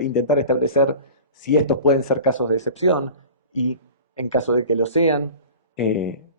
intentar establecer si estos pueden ser casos de excepción y, en caso de que lo sean,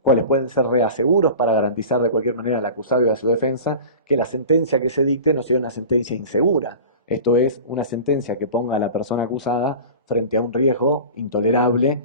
cuáles pueden ser reaseguros para garantizar de cualquier manera al acusado y a su defensa que la sentencia que se dicte no sea una sentencia insegura. Esto es, una sentencia que ponga a la persona acusada frente a un riesgo intolerable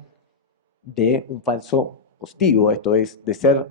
de un falso positivo, esto es, de ser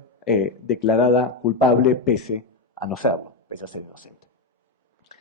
declarada culpable pese a no serlo, pese a ser inocente.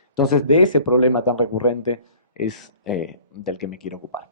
Entonces, de ese problema tan recurrente es del que me quiero ocupar.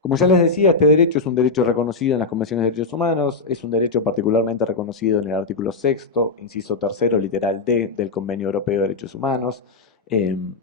Como ya les decía, este derecho es un derecho reconocido en las Convenciones de Derechos Humanos, es un derecho particularmente reconocido en el artículo 6, inciso 3, literal D, del Convenio Europeo de Derechos Humanos,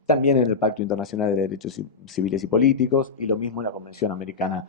también en el Pacto Internacional de Derechos Civiles y Políticos, y lo mismo en la Convención Americana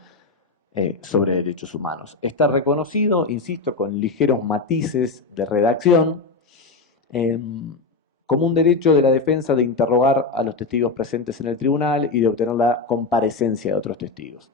sobre Derechos Humanos. Está reconocido, insisto, con ligeros matices de redacción, como un derecho de la defensa de interrogar a los testigos presentes en el tribunal y de obtener la comparecencia de otros testigos.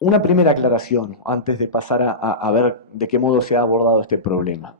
Una primera aclaración antes de pasar a ver de qué modo se ha abordado este problema.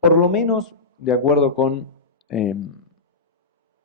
Por lo menos, de acuerdo con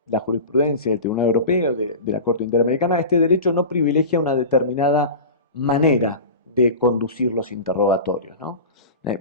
la jurisprudencia del Tribunal Europeo, de la Corte Interamericana, este derecho no privilegia una determinada manera de conducir los interrogatorios, ¿no?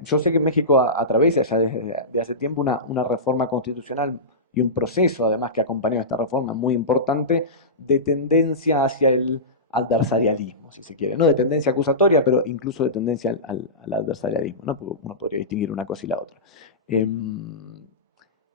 Yo sé que México atraviesa ya desde hace tiempo una reforma constitucional y un proceso, además, que acompañó esta reforma muy importante, de tendencia hacia el adversarialismo, si se quiere. No de tendencia acusatoria, pero incluso de tendencia al adversarialismo, ¿no? Porque uno podría distinguir una cosa y la otra.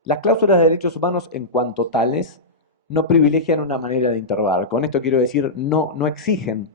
Las cláusulas de derechos humanos, en cuanto tales, no privilegian una manera de interrogar. Con esto quiero decir, no exigen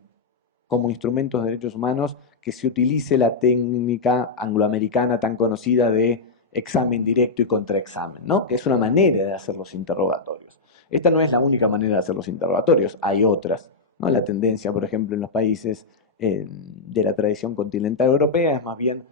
como instrumentos de derechos humanos que se utilice la técnica angloamericana tan conocida de examen directo y contraexamen, ¿no? Que es una manera de hacer los interrogatorios. Esta no es la única manera de hacer los interrogatorios, hay otras, ¿no? La tendencia, por ejemplo, en los países de la tradición continental europea es más bien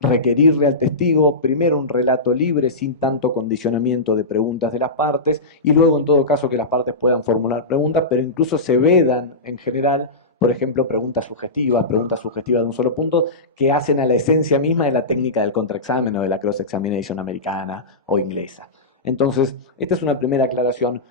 requerirle al testigo primero un relato libre sin tanto condicionamiento de preguntas de las partes y luego en todo caso que las partes puedan formular preguntas, pero incluso se vedan en general, por ejemplo, preguntas sugestivas de un solo punto que hacen a la esencia misma de la técnica del contraexamen o de la cross-examination americana o inglesa. Entonces, esta es una primera aclaración.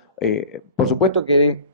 Por supuesto que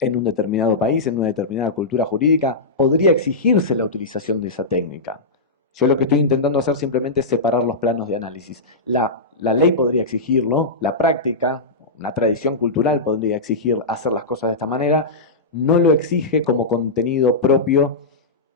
en un determinado país, en una determinada cultura jurídica, podría exigirse la utilización de esa técnica. Yo lo que estoy intentando hacer simplemente es separar los planos de análisis. La ley podría exigirlo, la práctica, una tradición cultural podría exigir hacer las cosas de esta manera, no lo exige como contenido propio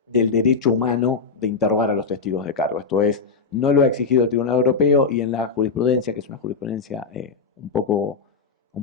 del derecho humano de interrogar a los testigos de cargo. Esto es, no lo ha exigido el Tribunal Europeo y en la jurisprudencia, que es una jurisprudencia un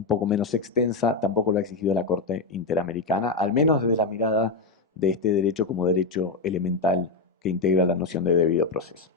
poco menos extensa, tampoco lo ha exigido la Corte Interamericana, al menos desde la mirada de este derecho como derecho elemental que integra la noción de debido proceso.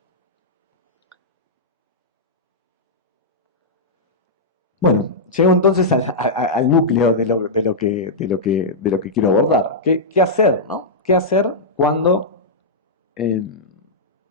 Bueno, llego entonces al núcleo de lo que quiero abordar. ¿Qué hacer, no? ¿Qué hacer cuando,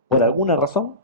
por alguna razón,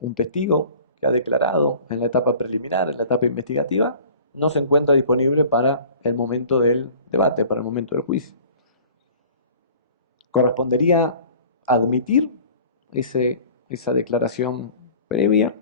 un testigo que ha declarado en la etapa preliminar, en la etapa investigativa, no se encuentra disponible para el momento del debate, para el momento del juicio? Correspondería admitir esa declaración previa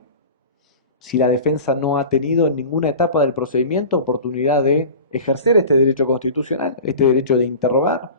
si la defensa no ha tenido en ninguna etapa del procedimiento oportunidad de ejercer este derecho constitucional, este derecho de interrogar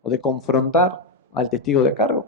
o de confrontar al testigo de cargo.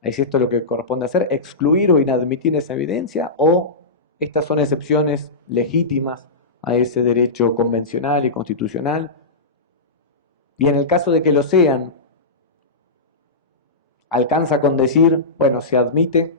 ¿Es esto lo que corresponde hacer? ¿Excluir o inadmitir esa evidencia? ¿O estas son excepciones legítimas a ese derecho convencional y constitucional? Y en el caso de que lo sean, ¿alcanza con decir, bueno, se admite,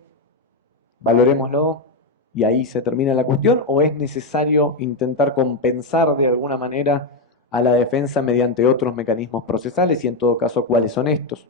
valorémoslo y ahí se termina la cuestión? ¿O es necesario intentar compensar de alguna manera a la defensa mediante otros mecanismos procesales y en todo caso, ¿cuáles son estos?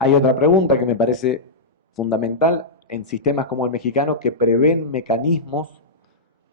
Hay otra pregunta que me parece fundamental en sistemas como el mexicano que prevén mecanismos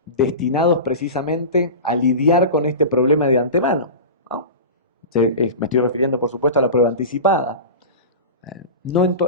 destinados precisamente a lidiar con este problema de antemano, ¿no? Me estoy refiriendo, por supuesto, a la prueba anticipada.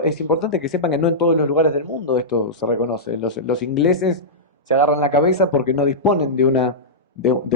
Es importante que sepan que no en todos los lugares del mundo esto se reconoce. Los ingleses se agarran la cabeza porque no disponen de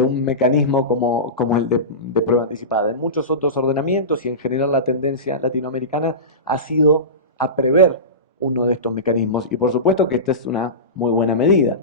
un mecanismo como el de prueba anticipada. En muchos otros ordenamientos y en general la tendencia latinoamericana ha sido a prever uno de estos mecanismos y por supuesto que esta es una muy buena medida.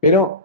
Pero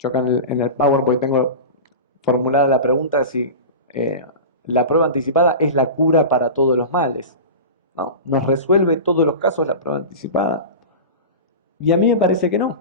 yo acá en el PowerPoint tengo formulada la pregunta si la prueba anticipada es la cura para todos los males, ¿no? ¿Nos resuelve todos los casos la prueba anticipada? Y a mí me parece que no.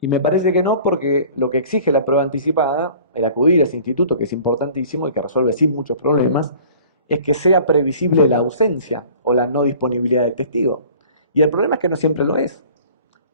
Y me parece que no porque lo que exige la prueba anticipada, el acudir a ese instituto que es importantísimo y que resuelve sin muchos problemas, es que sea previsible la ausencia o la no disponibilidad del testigo. Y el problema es que no siempre lo es.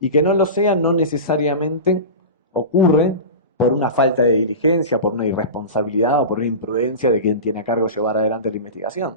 Y que no lo sea no necesariamente ocurre por una falta de diligencia, por una irresponsabilidad o por una imprudencia de quien tiene a cargo llevar adelante la investigación.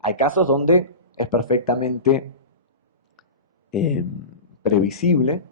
Hay casos donde es perfectamente previsible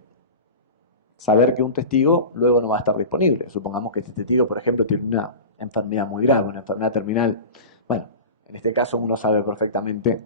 saber que un testigo luego no va a estar disponible. Supongamos que este testigo, por ejemplo, tiene una enfermedad muy grave, una enfermedad terminal. Bueno, en este caso uno sabe perfectamente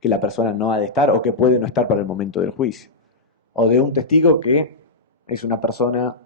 que la persona no ha de estar o que puede no estar para el momento del juicio. O de un testigo que es una persona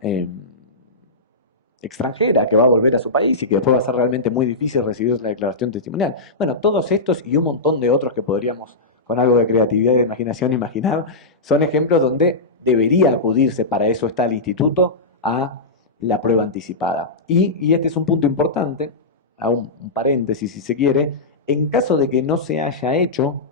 extranjera que va a volver a su país y que después va a ser realmente muy difícil recibir la declaración testimonial. Bueno, todos estos y un montón de otros que podríamos, con algo de creatividad y de imaginación, imaginar, son ejemplos donde debería acudirse, para eso está el instituto, a la prueba anticipada. Y este es un punto importante, a un paréntesis si se quiere, en caso de que no se haya hecho,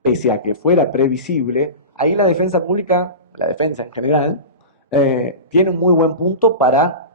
pese a que fuera previsible, ahí la defensa pública, la defensa en general, tiene un muy buen punto para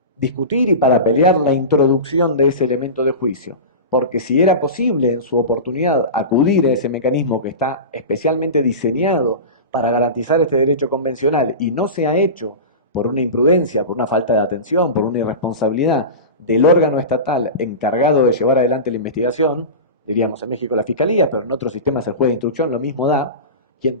discutir y para pelear la introducción de ese elemento de juicio. porque si era posible en su oportunidad acudir a ese mecanismo que está especialmente diseñado para garantizar este derecho convencional y no se ha hecho por una imprudencia, por una falta de atención, por una irresponsabilidad del órgano estatal encargado de llevar adelante la investigación, diríamos en México la Fiscalía, pero en otros sistemas el juez de instrucción lo mismo da, quien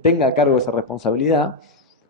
tenga a cargo esa responsabilidad,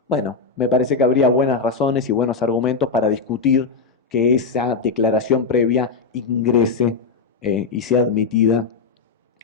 bueno, me parece que habría buenas razones y buenos argumentos para discutir que esa declaración previa ingrese y sea admitida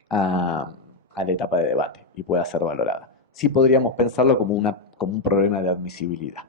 a la etapa de debate y pueda ser valorada. Sí podríamos pensarlo como un problema de admisibilidad.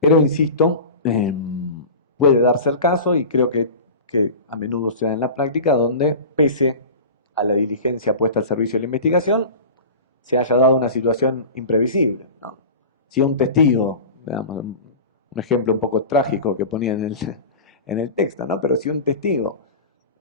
Pero insisto, puede darse el caso, y creo que a menudo se da en la práctica, donde pese a la diligencia puesta al servicio de la investigación, se haya dado una situación imprevisible, ¿no? Si un testigo, digamos, un ejemplo un poco trágico que ponía en el texto, ¿no? Pero si un testigo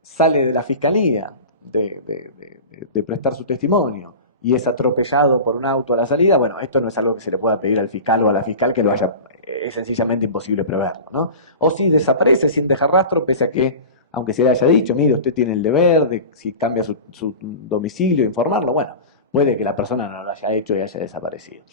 sale de la fiscalía de prestar su testimonio y es atropellado por un auto a la salida, bueno, esto no es algo que se le pueda pedir al fiscal o a la fiscal que lo haya, es sencillamente imposible preverlo, ¿no? O si desaparece sin dejar rastro, pese a que, aunque se le haya dicho, mire, usted tiene el deber de, si cambia su domicilio, informarlo, bueno, puede que la persona no lo haya hecho y haya desaparecido.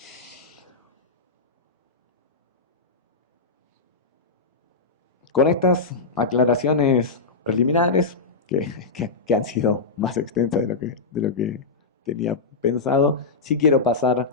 Con estas aclaraciones preliminares, que han sido más extensas de lo que tenía pensado, sí quiero pasar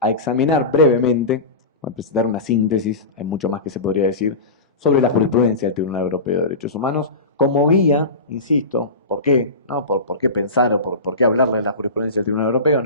a examinar brevemente, a presentar una síntesis, hay mucho más que se podría decir, sobre la jurisprudencia del Tribunal Europeo de Derechos Humanos, como guía, insisto, ¿por qué? ¿No? ¿Por qué pensar o por qué hablarle de la jurisprudencia del Tribunal Europeo?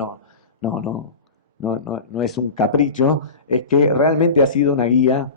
No es un capricho, es que realmente ha sido una guía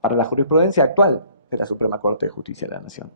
para la jurisprudencia actual de la Suprema Corte de Justicia de la Nación,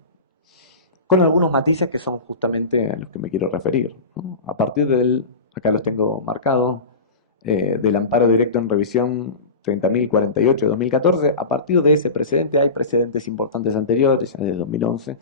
con algunos matices que son justamente a los que me quiero referir, ¿no? A partir del, acá los tengo marcados, del amparo directo en revisión 30.048 de 2014, a partir de ese precedente, hay precedentes importantes anteriores, ya desde 2011,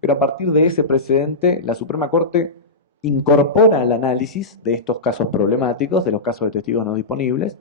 pero a partir de ese precedente, la Suprema Corte incorpora al análisis de estos casos problemáticos, de los casos de testigos no disponibles,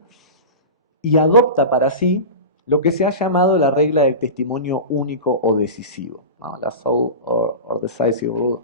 y adopta para sí lo que se ha llamado la regla del testimonio único o decisivo, ¿no? La sole or decisive rule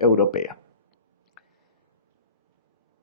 europea.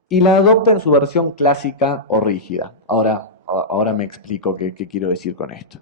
Y la adopta en su versión clásica o rígida. Ahora me explico qué quiero decir con esto.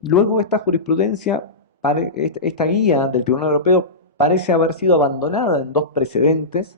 Luego esta jurisprudencia, esta guía del Tribunal Europeo parece haber sido abandonada en dos precedentes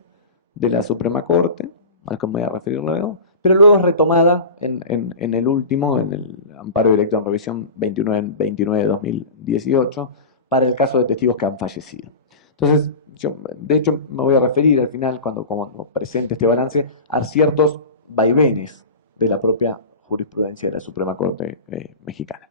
de la Suprema Corte, al que me voy a referir luego, pero luego es retomada en el último, en el amparo directo en revisión 29 de 2018, para el caso de testigos que han fallecido. Entonces, yo de hecho me voy a referir al final, cuando presente este balance, a ciertos vaivenes de la propia jurisprudencia de la Suprema Corte mexicana.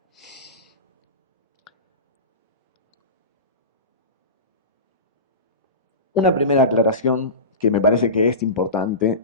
Una primera aclaración que me parece que es importante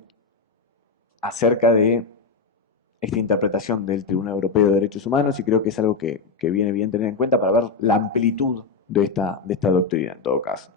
acerca de esta interpretación del Tribunal Europeo de Derechos Humanos, y creo que es algo que viene bien tener en cuenta para ver la amplitud de esta doctrina en todo caso.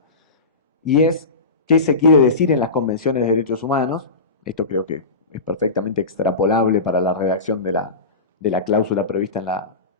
Y es qué se quiere decir en las convenciones de derechos humanos. Esto creo que es perfectamente extrapolable para la redacción de la cláusula prevista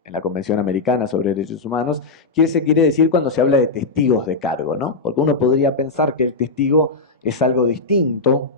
en la Convención Americana sobre Derechos Humanos. ¿Qué se quiere decir cuando se habla de testigos de cargo, ¿no? Porque uno podría pensar que el testigo es algo distinto,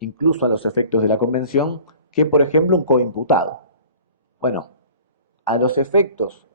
incluso a los efectos de la Convención, que, por ejemplo, un coimputado. Bueno, a los efectos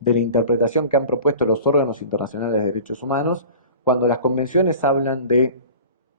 de la interpretación que han propuesto los órganos internacionales de derechos humanos, cuando las convenciones hablan de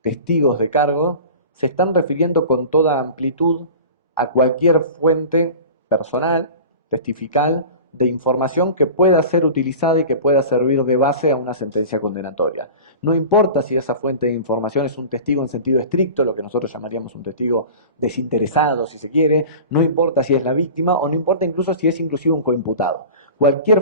testigos de cargo, se están refiriendo con toda amplitud a cualquier fuente personal, testifical, de información que pueda ser utilizada y que pueda servir de base a una sentencia condenatoria. No importa si esa fuente de información es un testigo en sentido estricto, lo que nosotros llamaríamos un testigo desinteresado, si se quiere, no importa si es la víctima o no importa incluso si es inclusive un coimputado. Cualquier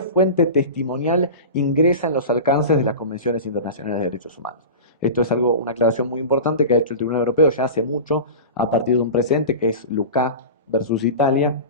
fuente testimonial ingresa en los alcances de las convenciones internacionales de derechos humanos. Esto es una aclaración muy importante que ha hecho el Tribunal Europeo ya hace mucho, a partir de un precedente que es Lucá versus Italia.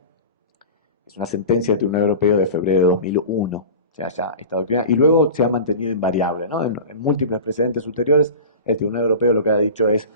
Es una sentencia del Tribunal Europeo de febrero de 2001. se haya esta doctrina, y luego se ha mantenido invariable, ¿no? En múltiples precedentes ulteriores, el Tribunal Europeo lo que ha dicho es: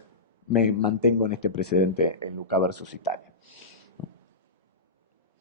me mantengo en este precedente en Lucá versus Italia.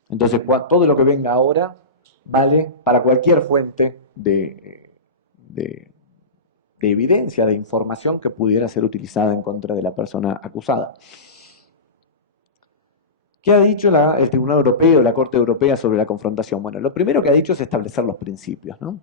Entonces, todo lo que venga ahora vale para cualquier fuente de evidencia, de información que pudiera ser utilizada en contra de la persona acusada. ¿Qué ha dicho el Tribunal Europeo, la Corte Europea sobre la confrontación? Bueno, lo primero que ha dicho es establecer los principios, ¿no?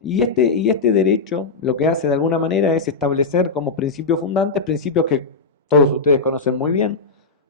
Y este derecho lo que hace de alguna manera es establecer como principios fundantes, principios que todos ustedes conocen muy bien,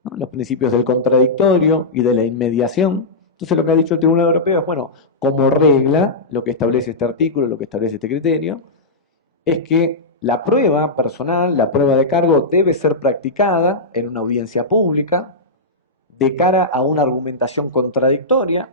¿no? Los principios del contradictorio y de la inmediación. Entonces lo que ha dicho el Tribunal Europeo es, bueno, como regla, lo que establece este artículo, lo que establece este criterio, es que la prueba personal, la prueba de cargo, debe ser practicada en una audiencia pública de cara a una argumentación contradictoria,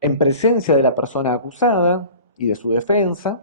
en presencia de la persona acusada y de su defensa,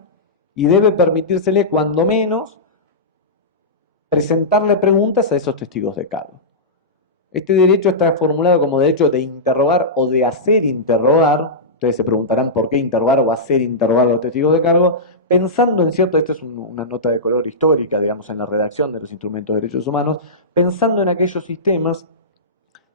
y debe permitírsele, cuando menos, presentarle preguntas a esos testigos de cargo. Este derecho está formulado como derecho de interrogar o de hacer interrogar. Ustedes se preguntarán por qué interrogar o hacer interrogar a los testigos de cargo, pensando en cierto, esta es una nota de color histórica, digamos, en la redacción de los instrumentos de derechos humanos, pensando en aquellos sistemas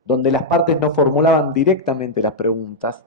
donde las partes no formulaban directamente las preguntas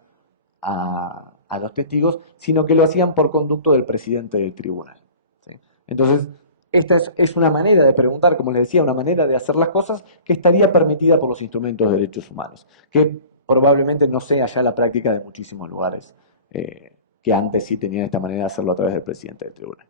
a los testigos, sino que lo hacían por conducto del presidente del tribunal, ¿sí? Entonces, esta es una manera de preguntar, como les decía, una manera de hacer las cosas que estaría permitida por los instrumentos de derechos humanos, que probablemente no sea ya la práctica de muchísimos lugares que antes sí tenían esta manera de hacerlo a través del presidente del tribunal.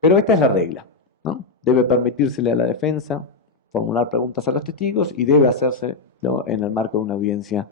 Pero esta es la regla, ¿no? Debe permitírsele a la defensa formular preguntas a los testigos y debe hacérselo en el marco de una audiencia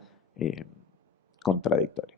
contradictoria.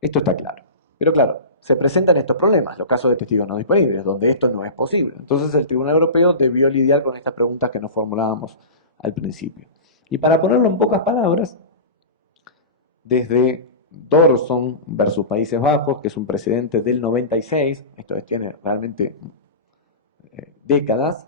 Esto está claro. Pero claro, se presentan estos problemas, los casos de testigos no disponibles, donde esto no es posible. Entonces el Tribunal Europeo debió lidiar con estas preguntas que nos formulábamos al principio. Y para ponerlo en pocas palabras, desde Dorson versus Países Bajos, que es un precedente del 96, esto tiene realmente décadas,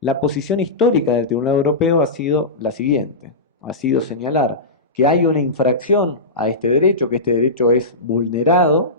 la posición histórica del Tribunal Europeo ha sido la siguiente: ha sido señalar que hay una infracción a este derecho, que este derecho es vulnerado,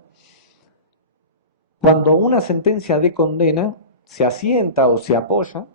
cuando una sentencia de condena se asienta o se apoya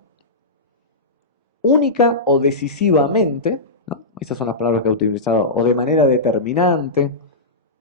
única o decisivamente, ¿no? Esas son las palabras que ha utilizado, o de manera determinante,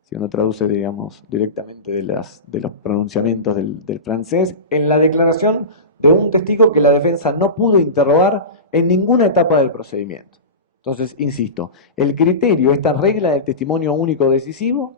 si uno traduce, digamos, directamente de los pronunciamientos del francés, en la declaración de un testigo que la defensa no pudo interrogar en ninguna etapa del procedimiento. Entonces, insisto, el criterio, esta regla del testimonio único decisivo,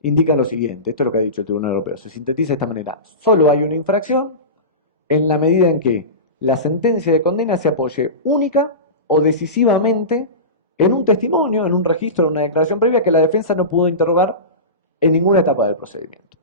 indica lo siguiente: esto es lo que ha dicho el Tribunal Europeo, se sintetiza de esta manera: solo hay una infracción en la medida en que la sentencia de condena se apoye única o decisivamente en un testimonio, en un registro, en una declaración previa que la defensa no pudo interrogar en ninguna etapa del procedimiento.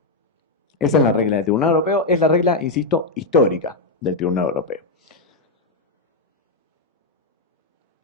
Esa es la regla del Tribunal Europeo, es la regla, insisto, histórica del Tribunal Europeo.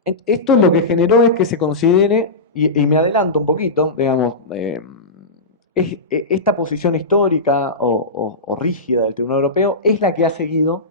Esto lo que generó es que se considere, y me adelanto un poquito, digamos, esta posición histórica o rígida del Tribunal Europeo es la que ha seguido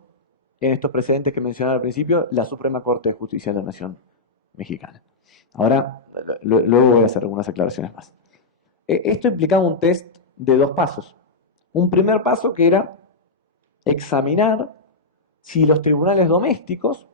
en estos precedentes que mencionaba al principio la Suprema Corte de Justicia de la Nación Mexicana. Ahora, luego voy a hacer algunas aclaraciones más. Esto implicaba un test de 2 pasos. Un primer paso que era examinar si los tribunales domésticos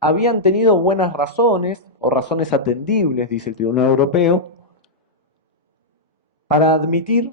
habían tenido buenas razones o razones atendibles, dice el Tribunal Europeo, para admitir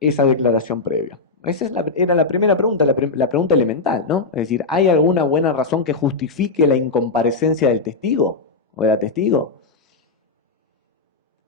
esa declaración previa. Esa era la primera pregunta, la pregunta elemental, ¿no? Es decir, ¿hay alguna buena razón que justifique la incomparecencia del testigo o de la testigo?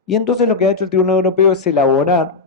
Y entonces lo que ha hecho el Tribunal Europeo es elaborar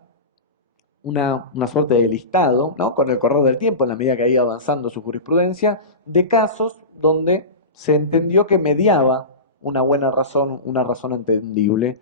una suerte de listado, ¿no? Con el correr del tiempo, en la medida que ha ido avanzando su jurisprudencia, de casos donde se entendió que mediaba una buena razón, una razón entendible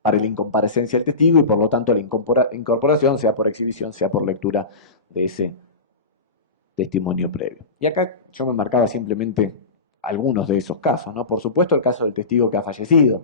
para la incomparecencia del testigo y por lo tanto la incorporación, sea por exhibición, sea por lectura de ese testimonio previo. Y acá yo me marcaba simplemente algunos de esos casos, ¿no? Por supuesto, el caso del testigo que ha fallecido,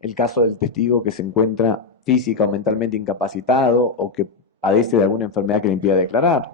el caso del testigo que se encuentra física o mentalmente incapacitado o que padece de alguna enfermedad que le impida declarar,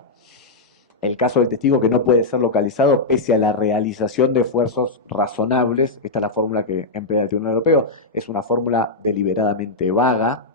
el caso del testigo que no puede ser localizado pese a la realización de esfuerzos razonables. Esta es la fórmula que emplea el Tribunal Europeo. Es una fórmula deliberadamente vaga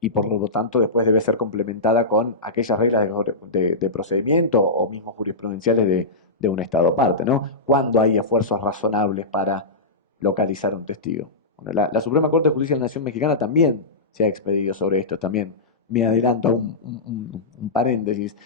y por lo tanto después debe ser complementada con aquellas reglas de procedimiento o mismos jurisprudenciales de un Estado parte, ¿no? Cuando hay esfuerzos razonables para localizar un testigo. Bueno, la Suprema Corte de Justicia de la Nación Mexicana también se ha expedido sobre esto, también me adelanto a un paréntesis.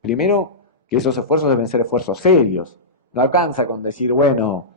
Primero, que esos esfuerzos deben ser esfuerzos serios. No alcanza con decir, bueno,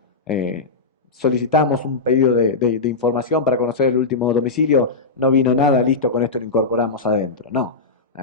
solicitamos un pedido de información para conocer el último domicilio, no vino nada, listo, con esto lo incorporamos adentro. No,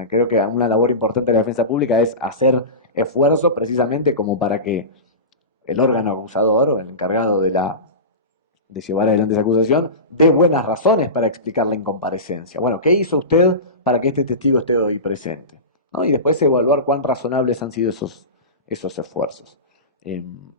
creo que una labor importante de la defensa pública es hacer esfuerzos precisamente como para que el órgano acusador o el encargado de llevar adelante esa acusación dé buenas razones para explicar la incomparecencia. Bueno, ¿qué hizo usted para que este testigo esté hoy presente? ¿No? Y después evaluar cuán razonables han sido esos esfuerzos.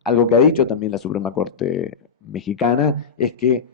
Algo que ha dicho también la Suprema Corte mexicana es que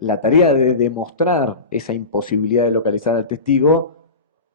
la tarea de demostrar esa imposibilidad de localizar al testigo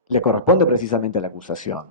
le corresponde precisamente a la acusación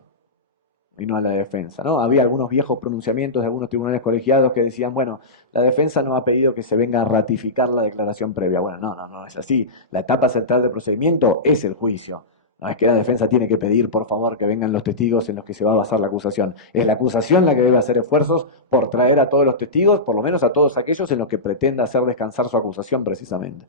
y no a la defensa, ¿no? Había algunos viejos pronunciamientos de algunos tribunales colegiados que decían, bueno, la defensa no ha pedido que se venga a ratificar la declaración previa. Bueno, no es así. La etapa central del procedimiento es el juicio. No es que la defensa tiene que pedir, por favor, que vengan los testigos en los que se va a basar la acusación. Es la acusación la que debe hacer esfuerzos por traer a todos los testigos, por lo menos a todos aquellos en los que pretenda hacer descansar su acusación precisamente.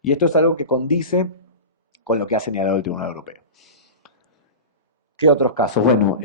Y esto es algo que condice con lo que ha señalado el Tribunal Europeo. ¿Qué otros casos? Bueno,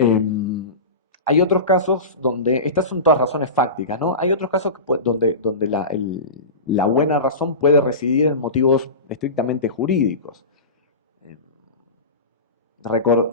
hay otros casos donde, estas son todas razones fácticas, ¿no? Hay otros casos donde la buena razón puede residir en motivos estrictamente jurídicos.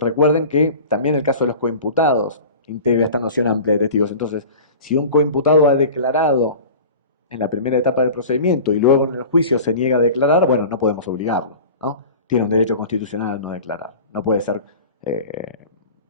Recuerden que también el caso de los coimputados integra esta noción amplia de testigos. Entonces, si un coimputado ha declarado en la primera etapa del procedimiento y luego en el juicio se niega a declarar, bueno, no podemos obligarlo, ¿no? Tiene un derecho constitucional a no declarar. No puede ser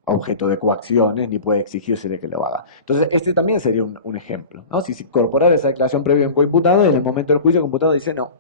objeto de coacciones ni puede exigírsele que lo haga. Entonces, este también sería un ejemplo, ¿no? Si se incorporara esa declaración previa en coimputado y en el momento del juicio el coimputado dice, no,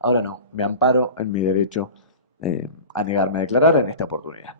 ahora no, me amparo en mi derecho a negarme a declarar en esta oportunidad.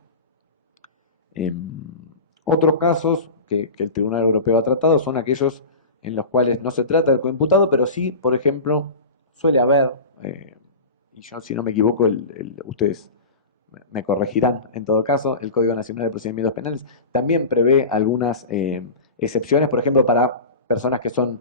Otros casos que el Tribunal Europeo ha tratado son aquellos en los cuales no se trata del coimputado, pero sí, por ejemplo, suele haber, y yo si no me equivoco, ustedes me corregirán en todo caso, el Código Nacional de Procedimientos Penales también prevé algunas excepciones, por ejemplo, para personas que son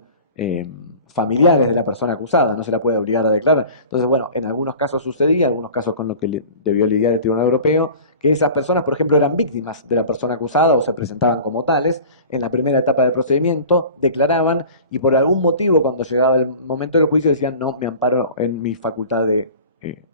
familiares de la persona acusada, no se la puede obligar a declarar. Entonces, bueno, en algunos casos sucedía, algunos casos con lo que debió lidiar el Tribunal Europeo, que esas personas, por ejemplo, eran víctimas de la persona acusada o se presentaban como tales en la primera etapa del procedimiento, declaraban y por algún motivo cuando llegaba el momento del juicio decían, no, me amparo en mi facultad de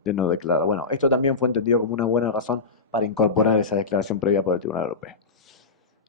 no declarar. Bueno, esto también fue entendido como una buena razón para incorporar esa declaración previa por el Tribunal Europeo.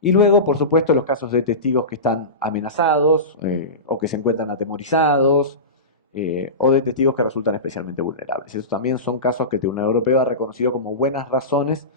Y luego, por supuesto, los casos de testigos que están amenazados o que se encuentran atemorizados o de testigos que resultan especialmente vulnerables. Esos también son casos que el Tribunal Europeo ha reconocido como buenas razones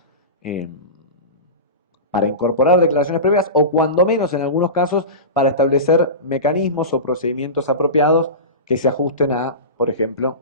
para incorporar declaraciones previas o cuando menos en algunos casos para establecer mecanismos o procedimientos apropiados que se ajusten a, por ejemplo,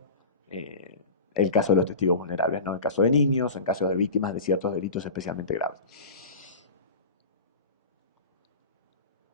el caso de los testigos vulnerables, ¿no? En caso de niños, en caso de víctimas de ciertos delitos especialmente graves.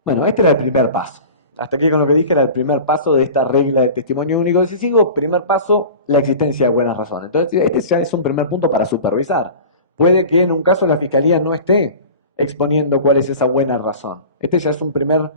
Bueno, este era el primer paso. Hasta aquí con lo que dije era el primer paso de esta regla de testimonio único decisivo. Primer paso, la existencia de buenas razones. Entonces, este ya es un primer punto para supervisar. Puede que en un caso la Fiscalía no esté exponiendo cuál es esa buena razón. Este ya es un primer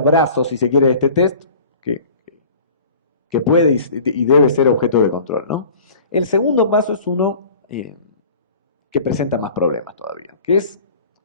brazo, si se quiere, de este test que puede y debe ser objeto de control, ¿no? El segundo paso es uno que presenta más problemas todavía, que es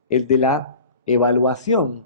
el de la evaluación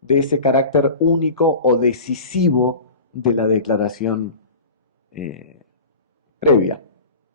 de ese carácter único o decisivo de la declaración previa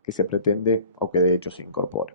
que se pretende o que de hecho se incorpora.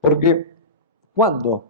Porque, ¿cuándo?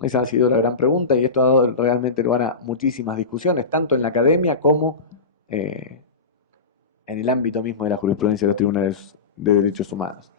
Esa ha sido la gran pregunta y esto ha dado realmente lugar a muchísimas discusiones, tanto en la academia como en el ámbito mismo de la jurisprudencia de los tribunales de derechos humanos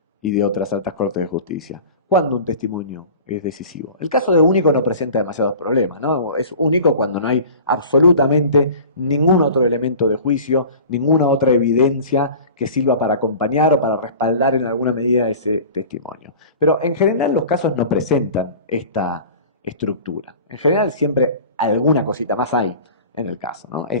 y de otras altas cortes de justicia. ¿Cuándo un testimonio es decisivo. El caso de único no presenta demasiados problemas, ¿no? Es único cuando no hay absolutamente ningún otro elemento de juicio, ninguna otra evidencia que sirva para acompañar o para respaldar en alguna medida ese testimonio. Pero en general los casos no presentan esta estructura. En general siempre alguna cosita más hay en el caso, ¿no? Es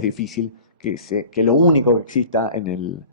difícil que lo único que exista en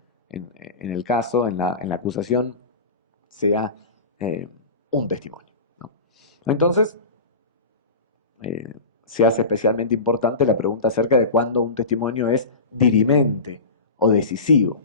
el caso, en la acusación, sea un testimonio, ¿no? Entonces, se hace especialmente importante la pregunta acerca de cuándo un testimonio es dirimente o decisivo.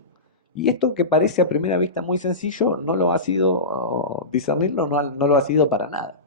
Y esto que parece a primera vista muy sencillo, no lo ha sido, discernirlo no lo ha sido para nada.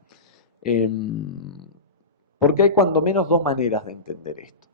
Porque hay cuando menos dos maneras de entender esto.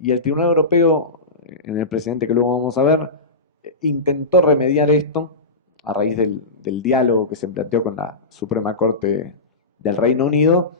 Y el Tribunal Europeo, en el precedente que luego vamos a ver, intentó remediar esto a raíz del diálogo que se planteó con la Suprema Corte del Reino Unido,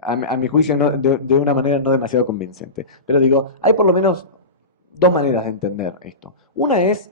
a mi juicio de una manera no demasiado convincente. Pero digo, hay por lo menos dos maneras de entender esto. Una es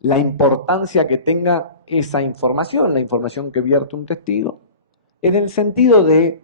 la importancia que tenga esa información, la información que vierte un testigo, en el sentido de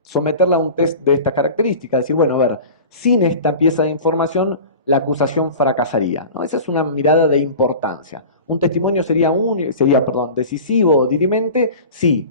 someterla a un test de estas características, decir, bueno, a ver, sin esta pieza de información la acusación fracasaría, ¿no? Esa es una mirada de importancia. Un testimonio sería decisivo o dirimente si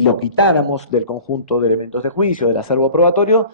lo quitáramos del conjunto de elementos de juicio, del acervo probatorio,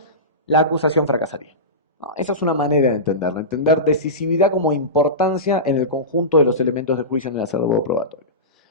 la acusación fracasaría. No, esa es una manera de entenderlo, entender decisividad como importancia en el conjunto de los elementos de juicio en el acervo probatorio.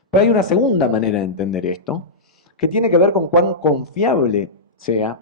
Pero hay una segunda manera de entender esto, que tiene que ver con cuán confiable sea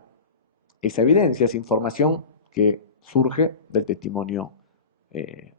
esa evidencia, esa información que surge del testimonio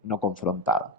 no confrontado.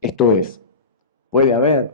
Esto es, puede haber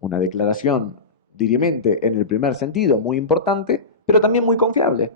una declaración dirimente en el primer sentido, muy importante, pero también muy confiable.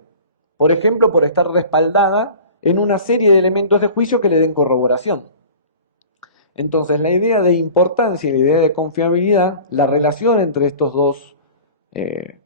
Por ejemplo, por estar respaldada en una serie de elementos de juicio que le den corroboración. Entonces, la idea de importancia y la idea de confiabilidad, la relación entre estos dos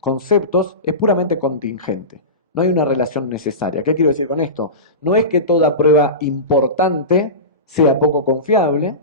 conceptos es puramente contingente. No hay una relación necesaria. ¿Qué quiero decir con esto? No es que toda prueba importante sea poco confiable,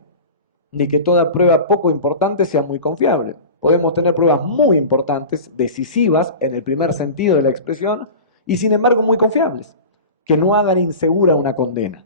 ni que toda prueba poco importante sea muy confiable. Podemos tener pruebas muy importantes, decisivas, en el primer sentido de la expresión, y sin embargo muy confiables, que no hagan insegura una condena.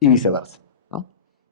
Y viceversa, ¿no?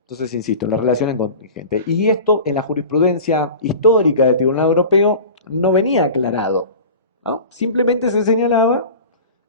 Entonces, insisto, la relación es contingente. Y esto en la jurisprudencia histórica del Tribunal Europeo no venía aclarado, ¿no? Simplemente se señalaba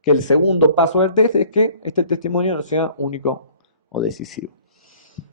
que el segundo paso del test es que este testimonio no sea único o decisivo.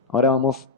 Ahora vamos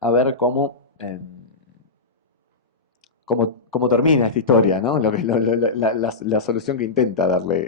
a ver cómo termina esta historia, ¿no? La solución que intenta darle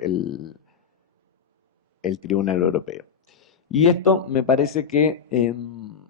el Tribunal Europeo. Y esto me parece que en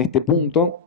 este punto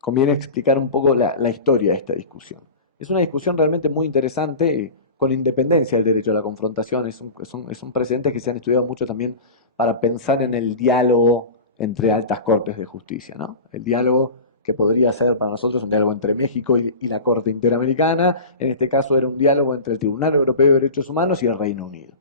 conviene explicar un poco la historia de esta discusión. Es una discusión realmente muy interesante, con independencia del derecho a la confrontación. Son precedentes que se han estudiado mucho también para pensar en el diálogo entre altas cortes de justicia, ¿no? El diálogo que podría ser para nosotros un diálogo entre México y la Corte Interamericana. En este caso era un diálogo entre el Tribunal Europeo de Derechos Humanos y el Reino Unido.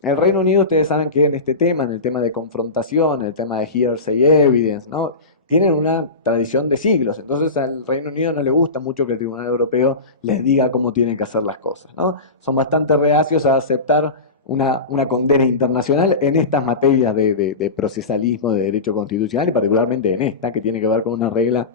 El Reino Unido, ustedes saben que en este tema, en el tema de confrontación, en el tema de hearsay evidence, ¿no? Tienen una tradición de siglos. Entonces al Reino Unido no le gusta mucho que el Tribunal Europeo les diga cómo tienen que hacer las cosas, ¿no? Son bastante reacios a aceptar una condena internacional en estas materias de procesalismo, de derecho constitucional, y particularmente en esta, que tiene que ver con una regla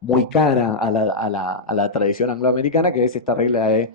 muy cara a la tradición angloamericana, que es esta regla de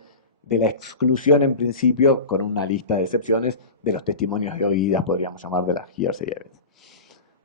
la exclusión en principio, con una lista de excepciones, de los testimonios de oídas, podríamos llamar, de las hearsay evidence.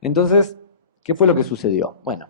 Entonces, ¿qué fue lo que sucedió? Bueno,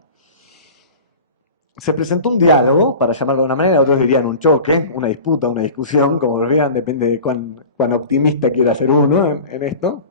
se presentó un diálogo, para llamarlo de una manera, otros dirían un choque, una disputa, una discusión, como lo vean, depende de cuán optimista quiera ser uno en esto,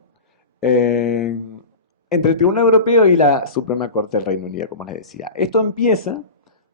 entre el Tribunal Europeo y la Suprema Corte del Reino Unido, como les decía. Esto empieza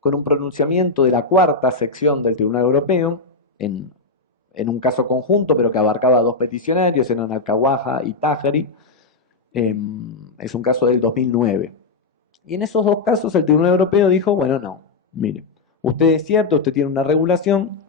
con un pronunciamiento de la cuarta sección del Tribunal Europeo, en un caso conjunto, pero que abarcaba a dos peticionarios, eran Al-Kawaja y Tajeri. Es un caso del 2009. Y en esos dos casos el Tribunal Europeo dijo, bueno, no, mire, usted es cierto, usted tiene una regulación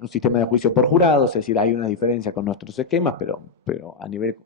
un sistema de juicio por jurados, es decir, hay una diferencia con nuestros esquemas, pero a nivel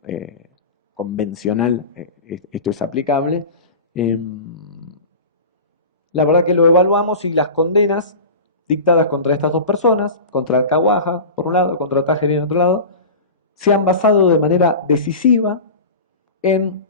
convencional esto es aplicable. La verdad que lo evaluamos y las condenas dictadas contra estas dos personas, contra Alcahuaja por un lado, contra Tajeri en otro lado, se han basado de manera decisiva en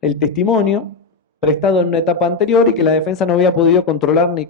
el testimonio prestado en una etapa anterior y que la defensa no había podido controlar ni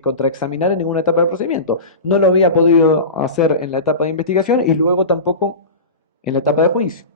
contraexaminar en ninguna etapa del procedimiento. No lo había podido hacer en la etapa de investigación y luego tampoco en la etapa de juicio.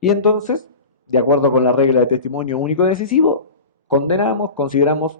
Y entonces, de acuerdo con la regla de testimonio único decisivo, consideramos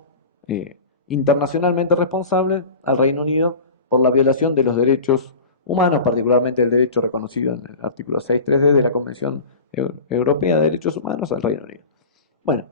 internacionalmente responsable al Reino Unido por la violación de los derechos humanos, particularmente el derecho reconocido en el artículo 6.3d de la Convención Europea de Derechos Humanos al Reino Unido. Bueno,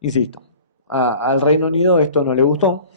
insisto, al Reino Unido esto no le gustó,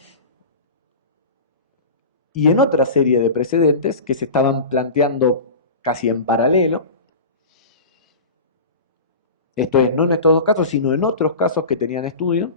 y en otra serie de precedentes que se estaban planteando casi en paralelo, esto es, no en estos dos casos, sino en otros casos que tenían estudio,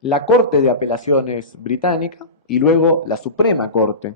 la Corte de Apelaciones británica y luego la Suprema Corte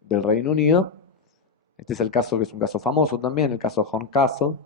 del Reino Unido, este es el caso que es un caso famoso también, el caso Horncastle,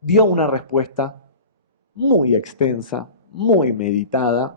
dio una respuesta muy extensa, muy meditada,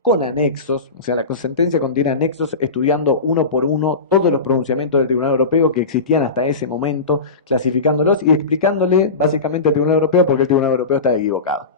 con anexos, o sea, la sentencia contiene anexos estudiando uno por uno todos los pronunciamientos del Tribunal Europeo que existían hasta ese momento, clasificándolos y explicándole básicamente al Tribunal Europeo por qué el Tribunal Europeo está equivocado.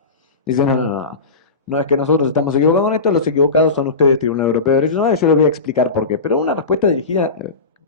Dice, no es que nosotros estamos equivocados con esto, los equivocados son ustedes, Tribunal Europeo de Derechos Humanos, yo les voy a explicar por qué. Pero una respuesta dirigida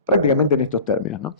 prácticamente en estos términos, ¿no?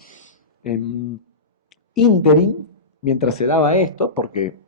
Ínterin, mientras se daba esto, porque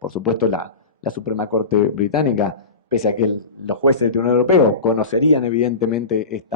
por supuesto la Suprema Corte británica, pese a que los jueces del Tribunal Europeo conocerían evidentemente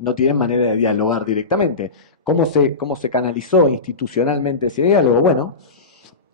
no tienen manera de dialogar directamente. ¿Cómo se canalizó institucionalmente ese diálogo? Bueno,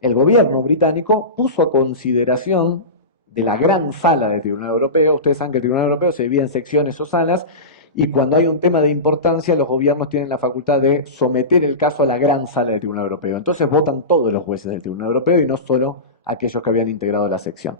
el gobierno británico puso a consideración de la gran sala del Tribunal Europeo, ustedes saben que el Tribunal Europeo se divide en secciones o salas, y cuando hay un tema de importancia, los gobiernos tienen la facultad de someter el caso a la gran sala del Tribunal Europeo. Entonces votan todos los jueces del Tribunal Europeo y no solo aquellos que habían integrado la sección.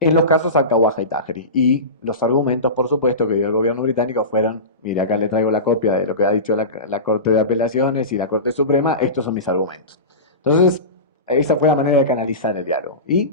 En los casos Alcahuaja y Tajeri. Y los argumentos, por supuesto, que dio el gobierno británico fueron, mire, acá le traigo la copia de lo que ha dicho la Corte de Apelaciones y la Corte Suprema, estos son mis argumentos. Entonces, esa fue la manera de canalizar el diálogo. Y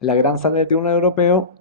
la gran sala del Tribunal Europeo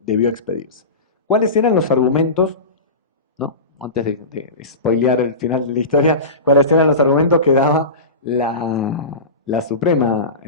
debió expedirse. ¿Cuáles eran los argumentos, ¿no? Antes de spoilear el final de la historia, cuáles eran los argumentos que daba la Suprema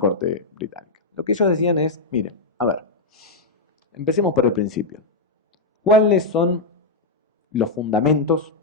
Corte británica? Lo que ellos decían es, miren, a ver, empecemos por el principio. ¿Cuáles son los fundamentos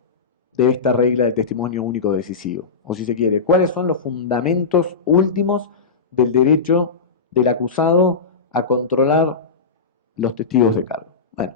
de esta regla de testimonio único decisivo? O si se quiere, ¿cuáles son los fundamentos últimos del derecho del acusado a controlar los testigos de cargo? Bueno,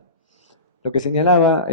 lo que señalaba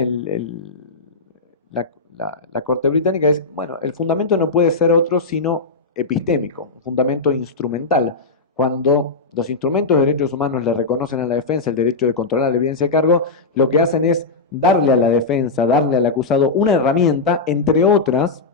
la Corte británica es, bueno, el fundamento no puede ser otro sino epistémico, un fundamento instrumental. Cuando los instrumentos de derechos humanos le reconocen a la defensa el derecho de controlar la evidencia de cargo, lo que hacen es darle a la defensa, darle al acusado una herramienta, entre otras,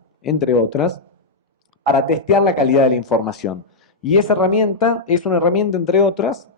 para testear la calidad de la información. Y esa herramienta es una herramienta, entre otras,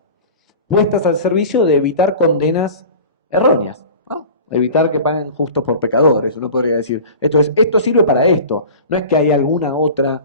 puestas al servicio de evitar condenas erróneas, ¿no? Evitar que paguen justos por pecadores. Uno podría decir, esto sirve para esto. No es que hay alguna otra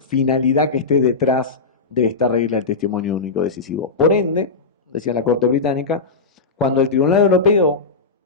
finalidad que esté detrás de esta regla del testimonio único decisivo. Por ende, decía la Corte británica, cuando el Tribunal Europeo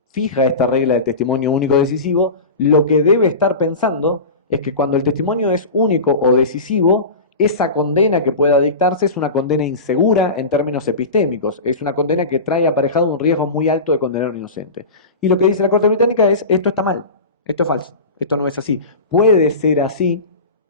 fija esta regla del testimonio único decisivo, lo que debe estar pensando es que cuando el testimonio es único o decisivo, esa condena que pueda dictarse es una condena insegura en términos epistémicos, es una condena que trae aparejado un riesgo muy alto de condenar a un inocente. Y lo que dice la Corte británica es, esto está mal, esto es falso, esto no es así. Puede ser así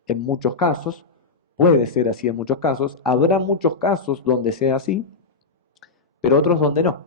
en muchos casos, habrá muchos casos donde sea así, pero otros donde no.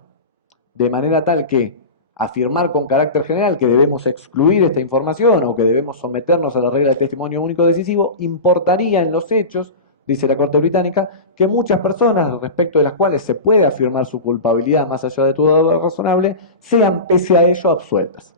De manera tal que afirmar con carácter general que debemos excluir esta información o que debemos someternos a la regla del testimonio único decisivo, importaría en los hechos, dice la Corte británica, que muchas personas respecto de las cuales se puede afirmar su culpabilidad más allá de todo duda razonable, sean pese a ello absueltas.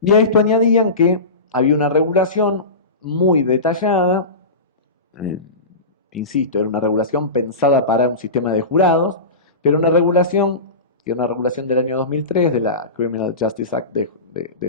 Y a esto añadían que había una regulación muy detallada, insisto, era una regulación pensada para un sistema de jurados, pero una regulación, que era una regulación del año 2003, de la Criminal Justice Act de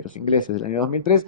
los ingleses del año 2003,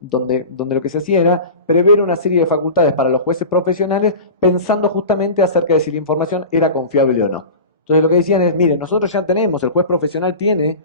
donde lo que se hacía era prever una serie de facultades para los jueces profesionales, pensando justamente acerca de si la información era confiable o no. Entonces lo que decían es, miren, nosotros ya tenemos, el juez profesional tiene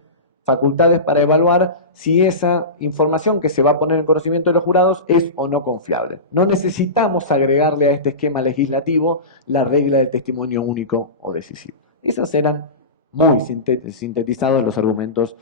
facultades para evaluar si esa información que se va a poner en conocimiento de los jurados es o no confiable. No necesitamos agregarle a este esquema legislativo la regla del testimonio único o decisivo. Esos eran muy sintetizados los argumentos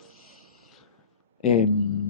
de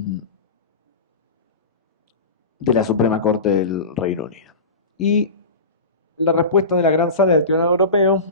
la Suprema Corte del Reino Unido. Y la respuesta de la Gran Sala del Tribunal Europeo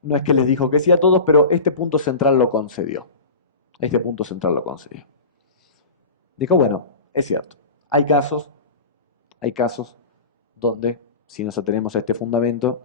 no es que les dijo que sí a todos, pero este punto central lo concedió. Este punto central lo concedió. Dijo, bueno, es cierto, hay casos donde, si nos atenemos a este fundamento,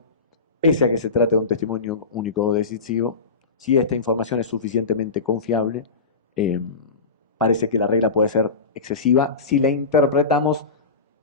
pese a que se trate de un testimonio único o decisivo, si esta información es suficientemente confiable, parece que la regla puede ser excesiva si la interpretamos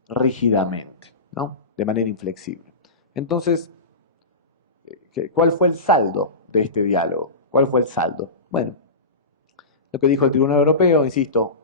rígidamente, ¿no? De manera inflexible. Entonces, ¿cuál fue el saldo de este diálogo? ¿Cuál fue el saldo? Bueno, lo que dijo el Tribunal Europeo, insisto,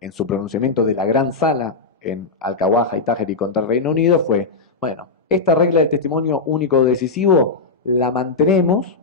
en su pronunciamiento de la Gran Sala en Al-Kawaja y Tajeri contra el Reino Unido fue, bueno, esta regla del testimonio único o decisivo la mantenemos,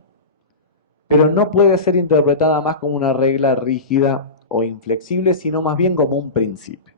pero no puede ser interpretada más como una regla rígida o inflexible, sino más bien como un principio.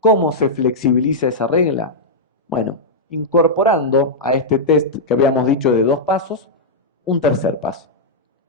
¿Cómo se flexibiliza esa regla? Bueno, incorporando a este test que habíamos dicho de 2 pasos, un tercer paso.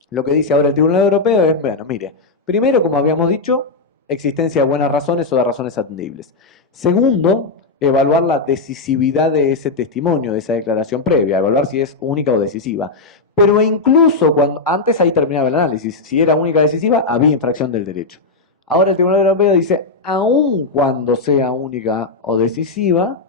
Lo que dice ahora el Tribunal Europeo es, bueno, mire, primero, como habíamos dicho, existencia de buenas razones o de razones atendibles. Segundo, evaluar la decisividad de ese testimonio, de esa declaración previa, evaluar si es única o decisiva. Pero incluso cuando antes ahí terminaba el análisis, si era única o decisiva, había infracción del derecho. Ahora el Tribunal Europeo dice, aun cuando sea única o decisiva,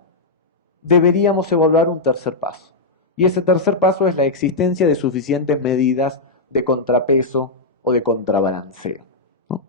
deberíamos evaluar un tercer paso. Y ese tercer paso es la existencia de suficientes medidas de contrapeso o de contrabalanceo, ¿no?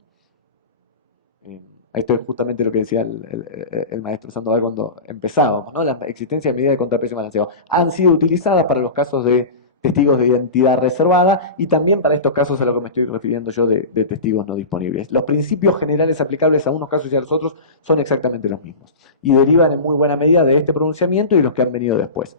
Esto es justamente lo que decía el maestro Sandoval cuando empezábamos, ¿no? La existencia de medidas de contrapeso y balanceo han sido utilizadas para los casos de testigos de identidad reservada y también para estos casos a los que me estoy refiriendo yo de testigos no disponibles. Los principios generales aplicables a unos casos y a los otros son exactamente los mismos y derivan en muy buena medida de este pronunciamiento y los que han venido después,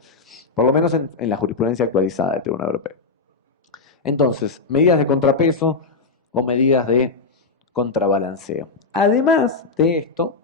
por lo menos en la jurisprudencia actualizada del Tribunal Europeo. Entonces, medidas de contrapeso o medidas de contrabalanceo. Además de esto,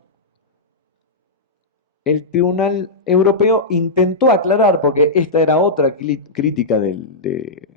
el Tribunal Europeo intentó aclarar, porque esta era otra crítica de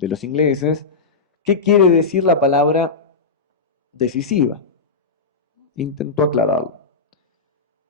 los ingleses, qué quiere decir la palabra decisiva. Intentó aclararlo.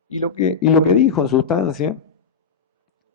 Y lo que dijo en sustancia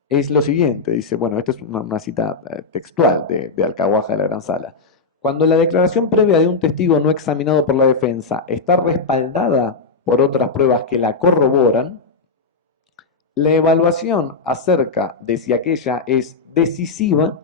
es lo siguiente, dice, bueno, esta es una cita textual de Al-Kawaja de la Gran Sala. Cuando la declaración previa de un testigo no examinado por la defensa está respaldada por otras pruebas que la corroboran, la evaluación acerca de si aquella es decisiva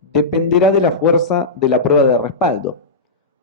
dependerá de la fuerza de la prueba de respaldo.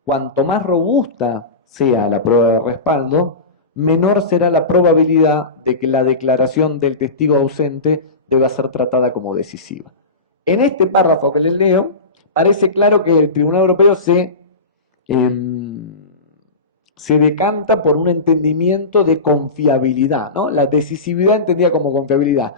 Cuanto más robusta sea la prueba de respaldo, menor será la probabilidad de que la declaración del testigo ausente deba ser tratada como decisiva. En este párrafo que les leo, parece claro que el Tribunal Europeo se decanta por un entendimiento de confiabilidad, ¿no? La decisividad entendida como confiabilidad.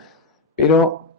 Pero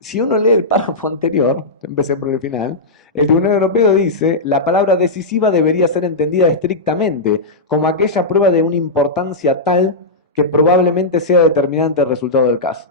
si uno lee el párrafo anterior, empecé por el final, el Tribunal Europeo dice, la palabra decisiva debería ser entendida estrictamente como aquella prueba de una importancia tal que probablemente sea determinante el resultado del caso.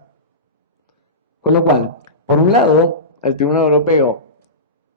Con lo cual, por un lado, el Tribunal Europeo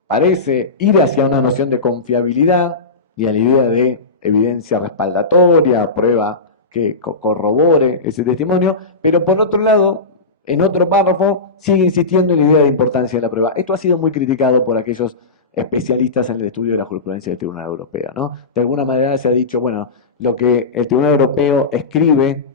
parece ir hacia una noción de confiabilidad y a la idea de evidencia respaldatoria, prueba que corrobore ese testimonio, pero por otro lado, en otro párrafo, sigue insistiendo en la idea de importancia de la prueba. Esto ha sido muy criticado por aquellos especialistas en el estudio de la jurisprudencia del Tribunal Europeo, ¿no? De alguna manera se ha dicho, bueno, lo que el Tribunal Europeo escribe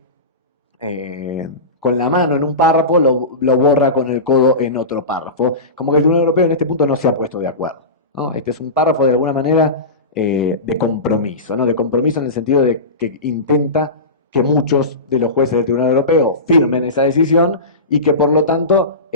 con la mano en un párrafo, lo borra con el codo en otro párrafo. Como que el Tribunal Europeo en este punto no se ha puesto de acuerdo. ¿no? Este es un párrafo de alguna manera de compromiso, ¿no? De compromiso en el sentido de que intenta que muchos de los jueces del Tribunal Europeo firmen esa decisión y que por lo tanto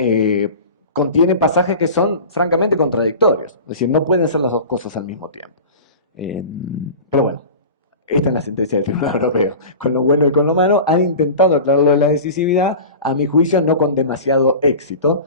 contiene pasajes que son francamente contradictorios. Es decir, no pueden ser las dos cosas al mismo tiempo. Pero bueno, esta es la sentencia del Tribunal Europeo. Con lo bueno y con lo malo, han intentado aclararlo de la decisividad, a mi juicio no con demasiado éxito,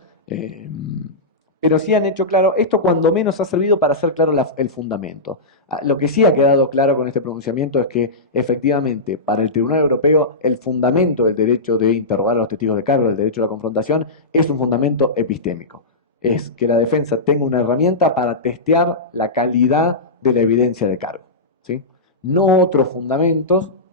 pero sí han hecho claro, esto cuando menos ha servido para hacer claro el fundamento. Lo que sí ha quedado claro con este pronunciamiento es que efectivamente para el Tribunal Europeo el fundamento del derecho de interrogar a los testigos de cargo, del derecho a la confrontación, es un fundamento epistémico. Es que la defensa tenga una herramienta para testear la calidad de la evidencia de cargo, ¿sí? No otros fundamentos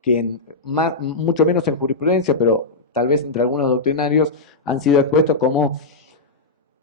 que mucho menos en jurisprudencia, pero tal vez entre algunos doctrinarios han sido expuestos como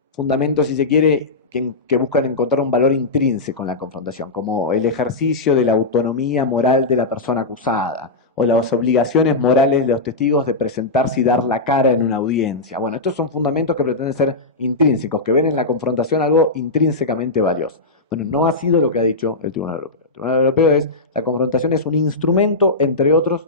fundamentos, si se quiere, que buscan encontrar un valor intrínseco en la confrontación, como el ejercicio de la autonomía moral de la persona acusada, o las obligaciones morales de los testigos de presentarse y dar la cara en una audiencia. Bueno, estos son fundamentos que pretenden ser intrínsecos, que ven en la confrontación algo intrínsecamente valioso. Bueno, no ha sido lo que ha dicho el Tribunal Europeo. El Tribunal Europeo la confrontación es un instrumento, entre otros,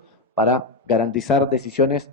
para garantizar decisiones,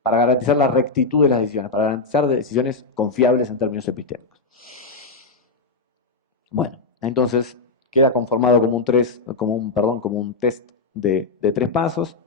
para garantizar la rectitud de las decisiones, para garantizar decisiones confiables en términos epistémicos. Bueno, entonces queda conformado como un test de 3 pasos,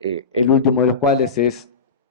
el último de los cuales es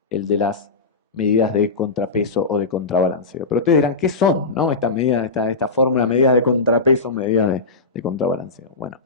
el de las medidas de contrapeso o de contrabalanceo. Pero ustedes dirán, ¿qué son, no? Estas medidas, esta fórmula, medidas de contrapeso, medidas de contrabalanceo. Bueno,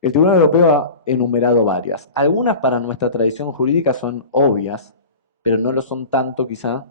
el Tribunal Europeo ha enumerado varias. Algunas para nuestra tradición jurídica son obvias, pero no lo son tanto quizá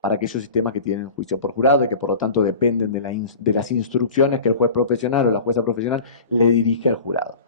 para aquellos sistemas que tienen juicio por jurado y que por lo tanto dependen de las instrucciones que el juez profesional o la jueza profesional le dirige al jurado.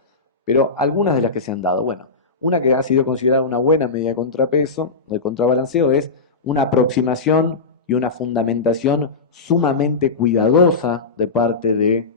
Pero algunas de las que se han dado, bueno, una que ha sido considerada una buena medida de contrapeso, de contrabalanceo, es una aproximación y una fundamentación sumamente cuidadosa de parte de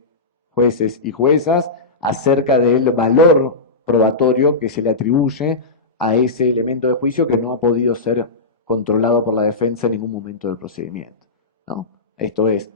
jueces y juezas acerca del valor probatorio que se le atribuye a ese elemento de juicio que no ha podido ser controlado por la defensa en ningún momento del procedimiento, ¿no? Esto es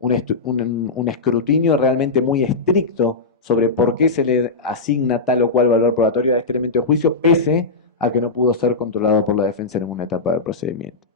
un escrutinio realmente muy estricto sobre por qué se le asigna tal o cual valor probatorio a este elemento de juicio, pese a que no pudo ser controlado por la defensa en ninguna etapa del procedimiento.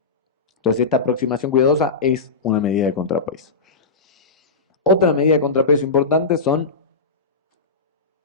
Entonces, esta aproximación cuidadosa es una medida de contrapeso. Otra medida de contrapeso importante son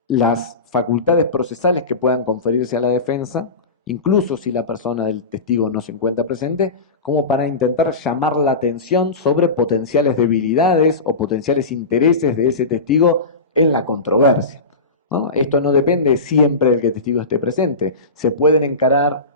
las facultades procesales que puedan conferirse a la defensa, incluso si la persona del testigo no se encuentra presente, como para intentar llamar la atención sobre potenciales debilidades o potenciales intereses de ese testigo en la controversia, ¿no? Esto no depende siempre del que el testigo esté presente. Se pueden encarar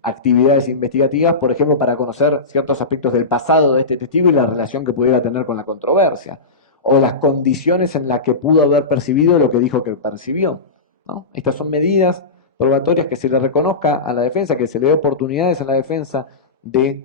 actividades investigativas, por ejemplo, para conocer ciertos aspectos del pasado de este testigo y la relación que pudiera tener con la controversia, o las condiciones en las que pudo haber percibido lo que dijo que percibió, ¿no? Estas son medidas probatorias que se le reconozca a la defensa, que se le dé oportunidades a la defensa de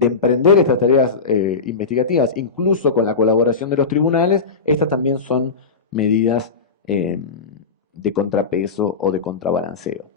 emprender estas tareas investigativas, incluso con la colaboración de los tribunales. Estas también son medidas de contrapeso o de contrabalanceo.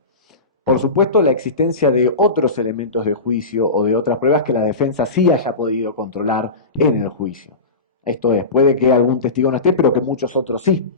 Por supuesto, la existencia de otros elementos de juicio o de otras pruebas que la defensa sí haya podido controlar en el juicio. Esto es, puede que algún testigo no esté, pero que muchos otros sí.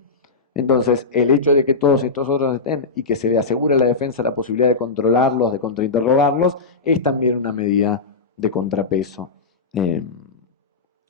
Entonces, el hecho de que todos estos otros estén y que se le asegure a la defensa la posibilidad de controlarlos, de contrainterrogarlos, es también una medida de contrapeso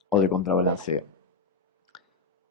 o de contrabalanceo.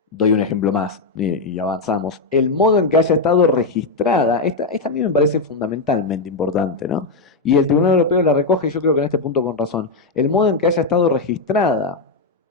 Doy un ejemplo más y avanzamos. El modo en que haya estado registrada, esta a mí me parece fundamentalmente importante, ¿no? Y el Tribunal Europeo la recoge, y yo creo que en este punto con razón. El modo en que haya estado registrada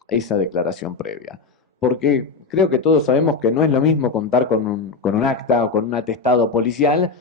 esa declaración previa. Porque creo que todos sabemos que no es lo mismo contar con un acta o con un atestado policial,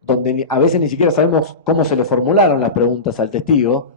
donde a veces ni siquiera sabemos cómo se le formularon las preguntas al testigo,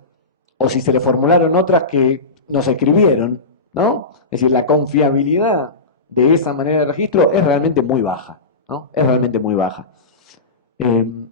o si se le formularon otras que nos escribieron, ¿no? Es decir, la confiabilidad de esa manera de registro es realmente muy baja, ¿no? Es realmente muy baja.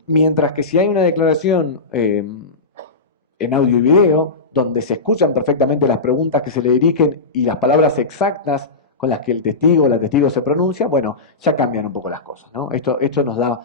Mientras que si hay una declaración en audio y video, donde se escuchan perfectamente las preguntas que se le dirigen y las palabras exactas con las que el testigo o la testigo se pronuncia, bueno, ya cambian un poco las cosas, ¿no? Esto nos da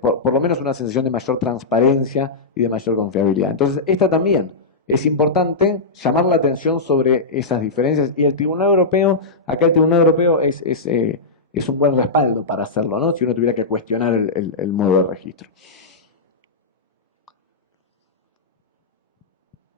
por lo menos una sensación de mayor transparencia y de mayor confiabilidad. Entonces, esta también es importante llamar la atención sobre esas diferencias. Y el Tribunal Europeo, acá el Tribunal Europeo es un buen respaldo para hacerlo, ¿no? Si uno tuviera que cuestionar el modo de registro.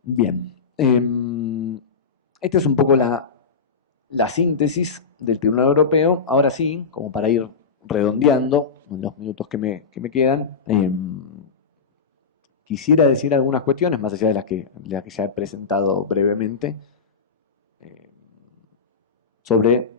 Bien. Esta es un poco la síntesis del Tribunal Europeo. Ahora sí, como para ir redondeando en los minutos que me quedan, quisiera decir algunas cuestiones, más allá de las que ya he presentado brevemente, sobre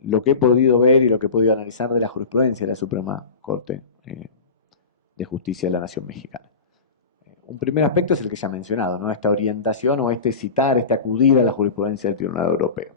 lo que he podido ver y lo que he podido analizar de la jurisprudencia de la Suprema Corte de Justicia de la Nación Mexicana. Un primer aspecto es el que ya he mencionado, ¿no? Esta orientación o citar, acudir a la jurisprudencia del Tribunal Europeo.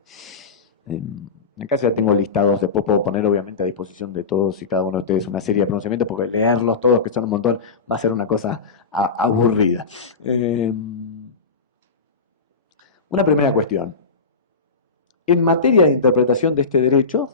Acá ya tengo listados, después puedo poner obviamente a disposición de todos y cada uno de ustedes una serie de pronunciamientos, porque leerlos todos, que son un montón, va a ser una cosa aburrida. Una primera cuestión. En materia de interpretación de este derecho,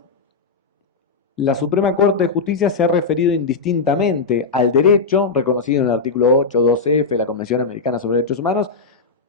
la Suprema Corte de Justicia se ha referido indistintamente al derecho reconocido en el artículo 8, 12F de la Convención Americana sobre Derechos Humanos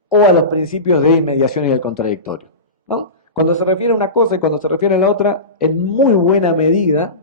o a los principios de inmediación y del contradictorio, ¿no? Cuando se refiere a una cosa y cuando se refiere a la otra, en muy buena medida,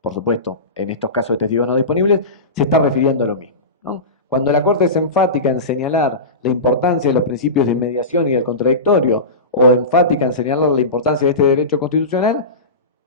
por supuesto, en estos casos de testigos no disponibles, se está refiriendo a lo mismo, ¿no? Cuando la Corte es enfática en señalar la importancia de los principios de inmediación y del contradictorio, o enfática en señalar la importancia de este derecho constitucional,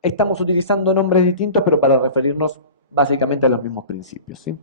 estamos utilizando nombres distintos, pero para referirnos básicamente a los mismos principios, ¿sí?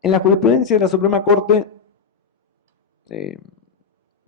En la jurisprudencia de la Suprema Corte,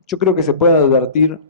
yo creo que se puede advertir,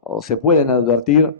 o se pueden advertir,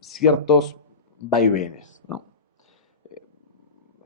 ciertos vaivenes, ¿no?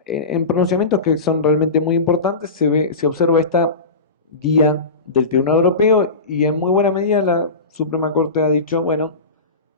En pronunciamientos que son realmente muy importantes se observa esta guía del Tribunal Europeo y en muy buena medida la Suprema Corte ha dicho, bueno,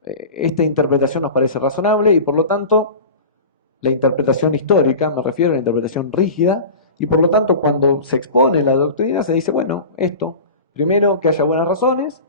esta interpretación nos parece razonable y por lo tanto la interpretación histórica, me refiero a la interpretación rígida, y por lo tanto cuando se expone la doctrina se dice, bueno, esto, primero que haya buenas razones,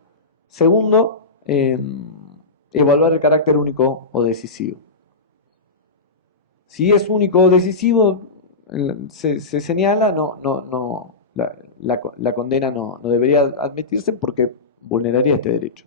segundo, evaluar el carácter único o decisivo. Si es único o decisivo, se señala, la condena no debería admitirse porque vulneraría este derecho.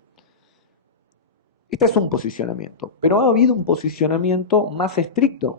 Este es un posicionamiento, pero ha habido un posicionamiento más estricto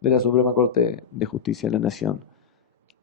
de la Suprema Corte de Justicia de la Nación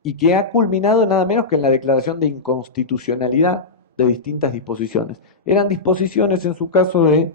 y que ha culminado nada menos que en la declaración de inconstitucionalidad de distintas disposiciones. Eran disposiciones en su caso de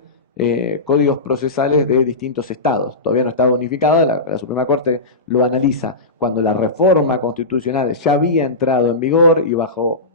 códigos procesales de distintos estados. Todavía no estaba unificada, la Suprema Corte lo analiza cuando la reforma constitucional ya había entrado en vigor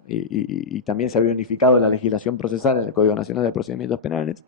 y también se había unificado la legislación procesal en el Código Nacional de Procedimientos Penales.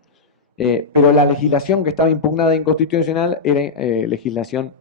Pero la legislación que estaba impugnada e inconstitucional era legislación,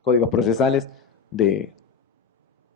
códigos procesales de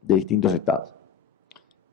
distintos estados.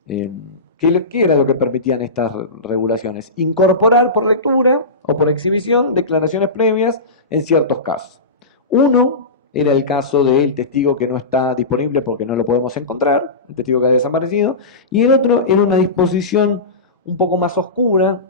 ¿Qué era lo que permitían estas regulaciones? Incorporar por lectura o por exhibición declaraciones previas en ciertos casos. Uno era el caso del testigo que no está disponible porque no lo podemos encontrar, el testigo que ha desaparecido, y el otro era una disposición un poco más oscura,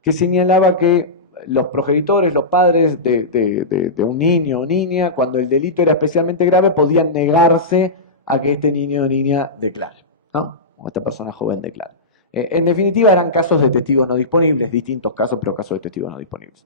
que señalaba que los progenitores, los padres de un niño o niña, cuando el delito era especialmente grave, podían negarse a que este niño o niña declare, ¿no? O esta persona joven declare. En definitiva, eran casos de testigos no disponibles, distintos casos, pero casos de testigos no disponibles.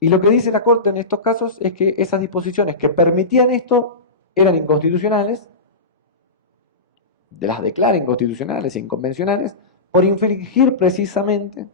Y lo que dice la Corte en estos casos es que esas disposiciones que permitían esto eran inconstitucionales, las declara inconstitucionales e inconvencionales, por infringir precisamente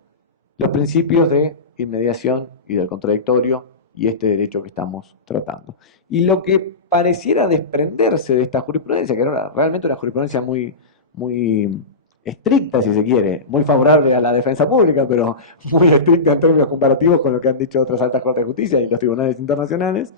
los principios de inmediación y del contradictorio y este derecho que estamos tratando. Y lo que pareciera desprenderse de esta jurisprudencia, que era realmente una jurisprudencia muy, muy estricta, si se quiere, muy favorable a la defensa pública, pero muy estricta en términos comparativos con lo que han dicho otras altas cortes de justicia y los tribunales internacionales,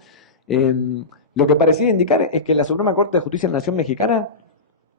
lo que parecía indicar es que la Suprema Corte de Justicia de la Nación Mexicana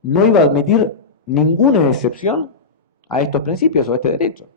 no iba a admitir ninguna excepción a estos principios o a este derecho.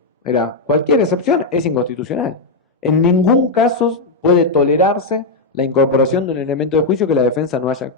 Cualquier excepción es inconstitucional. En ningún caso puede tolerarse la incorporación de un elemento de juicio que la defensa no haya.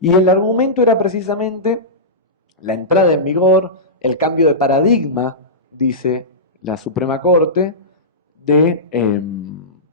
Y el argumento era precisamente la entrada en vigor, el cambio de paradigma, dice la Suprema Corte, de,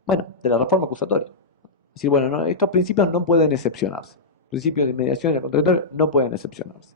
bueno, de la reforma acusatoria. Es decir, bueno, no, estos principios no pueden excepcionarse. Principios de inmediación y el contradictorio no pueden excepcionarse.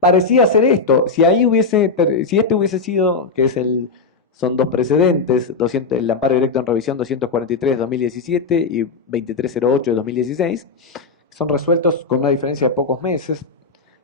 Parecía ser esto, si este hubiese sido, que es son dos precedentes, el amparo directo en revisión 243 de 2017 y 2308 de 2016, son resueltos con una diferencia de pocos meses.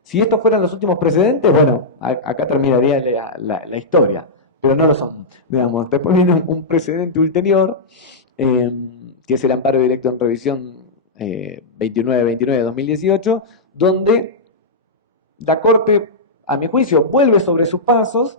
Si estos fueran los últimos precedentes, bueno, acá terminaría la historia, pero no lo son. Digamos, después viene un precedente ulterior, que es el amparo directo en revisión 2929 de 2018, donde la Corte, a mi juicio, vuelve sobre sus pasos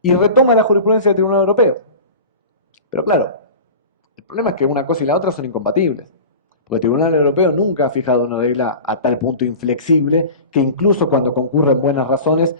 y retoma la jurisprudencia del Tribunal Europeo. Pero claro, el problema es que una cosa y la otra son incompatibles. Porque el Tribunal Europeo nunca ha fijado una regla a tal punto inflexible que incluso cuando concurren buenas razones,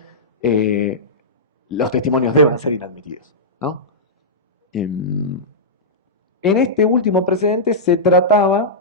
los testimonios deban ser inadmitidos, ¿no? En este último precedente se trataba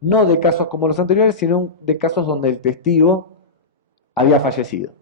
no de casos como los anteriores, sino de casos donde el testigo había fallecido.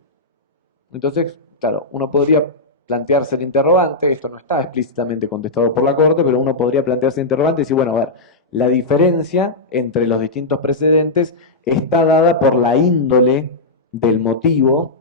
Entonces, claro, uno podría plantearse el interrogante, esto no está explícitamente contestado por la Corte, pero uno podría plantearse el interrogante y decir, bueno, a ver, la diferencia entre los distintos precedentes está dada por la índole del motivo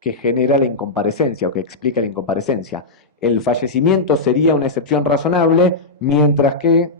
que genera la incomparecencia o que explica la incomparecencia. El fallecimiento sería una excepción razonable, mientras que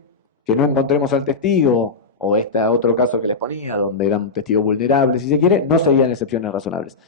no encontremos al testigo, o este otro caso que les ponía, donde era un testigo vulnerable, si se quiere, no serían excepciones razonables.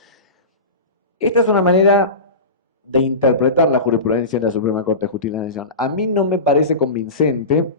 Esta es una manera de interpretar la jurisprudencia de la Suprema Corte de Justicia de la Nación. A mí no me parece convincente,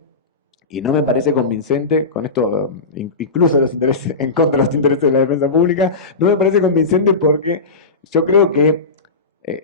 y no me parece convincente, con esto incluso los intereses, en contra de los intereses de la defensa pública, no me parece convincente porque yo creo que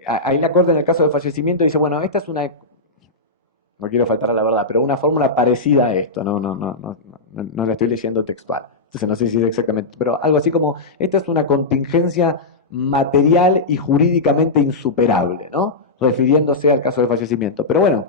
ahí la Corte en el caso del fallecimiento dice, bueno, esta es una, no quiero faltar a la verdad, pero una fórmula parecida a esto, no la estoy leyendo textual, entonces no sé si es exactamente, pero algo así como, esta es una contingencia material y jurídicamente insuperable, ¿no? Refiriéndose al caso del fallecimiento. Pero bueno,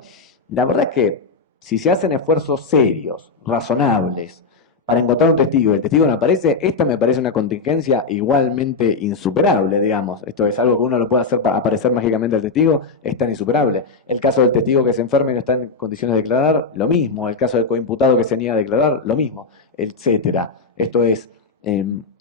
la verdad es que si se hacen esfuerzos serios, razonables, para encontrar un testigo y el testigo no aparece, esta me parece una contingencia igualmente insuperable, digamos. Esto es algo que uno lo puede hacer para aparecer mágicamente al testigo, es tan insuperable. El caso del testigo que se enferma y no está en condiciones de declarar, lo mismo. El caso del coimputado que se niega a declarar, lo mismo, etcétera. Esto es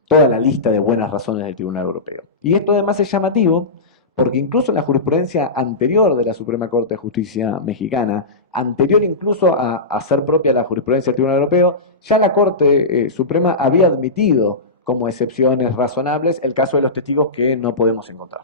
toda la lista de buenas razones del Tribunal Europeo. Y esto además es llamativo porque incluso en la jurisprudencia anterior de la Suprema Corte de Justicia mexicana, anterior incluso a ser propia la jurisprudencia del Tribunal Europeo, ya la Corte Suprema había admitido como excepciones razonables el caso de los testigos que no podemos encontrar.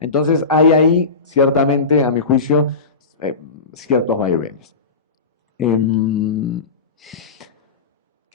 Entonces hay ahí, ciertamente, a mi juicio, ciertos vaivenes. ¿Qué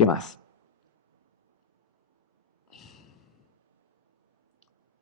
más?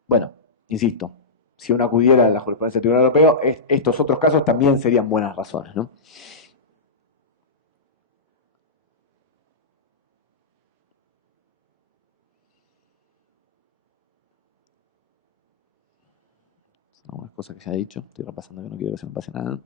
Bueno, insisto, si uno acudiera a la jurisprudencia del Tribunal Europeo, estos otros casos también serían buenas razones, ¿no? Algunas cosas que se ha dicho, estoy repasando que no quiero que se me pase nada.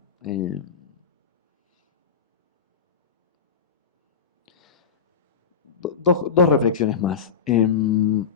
Dos reflexiones más. En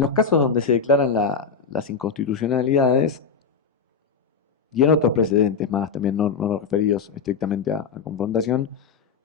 los casos donde se declaran las inconstitucionalidades, y en otros precedentes más, también no referidos estrictamente a confrontación,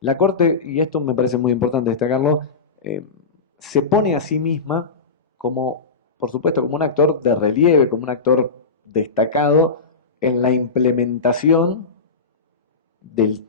la Corte, y esto me parece muy importante destacarlo, se pone a sí misma como, por supuesto, como un actor de relieve, como un actor destacado en la implementación de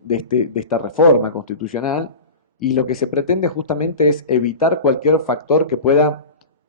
esta reforma constitucional, y lo que se pretende justamente es evitar cualquier factor que pueda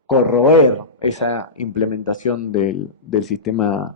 corroer esa implementación del sistema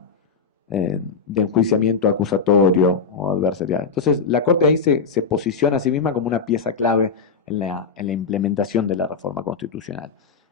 de enjuiciamiento acusatorio o adversarial. Entonces, la Corte ahí se posiciona a sí misma como una pieza clave en la implementación de la reforma constitucional.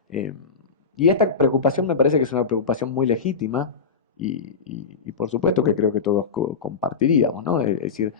Y esta preocupación me parece que es una preocupación muy legítima y por supuesto que creo que todos compartiríamos, ¿no? Es decir,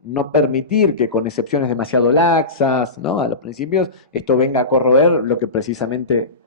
no permitir que con excepciones demasiado laxas, ¿no?, a los principios, esto venga a corroer lo que precisamente,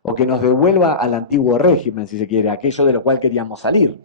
o que nos devuelva al antiguo régimen, si se quiere, aquello de lo cual queríamos salir.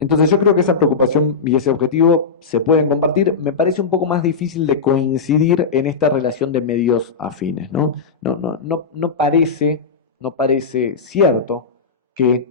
Entonces yo creo que esa preocupación y ese objetivo se pueden compartir. Me parece un poco más difícil de coincidir en esta relación de medios afines, ¿no? No parece no parece cierto que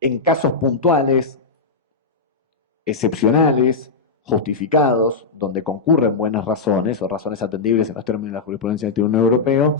en casos puntuales, excepcionales, justificados, donde concurren buenas razones o razones atendibles en los términos de la jurisprudencia del Tribunal Europeo,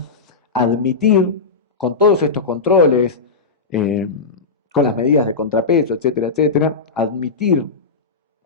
admitir con todos estos controles, con las medidas de contrapeso, etcétera, etcétera, admitir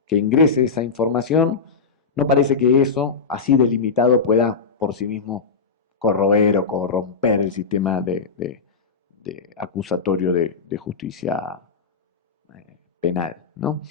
que ingrese esa información, no parece que eso, así delimitado, pueda por sí mismo corroer o corromper el sistema de acusatorio de justicia penal, ¿no?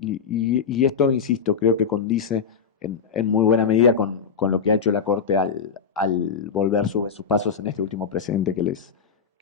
Y esto, insisto, creo que condice en muy buena medida con lo que ha hecho la Corte al volver sobre sus pasos en este último precedente que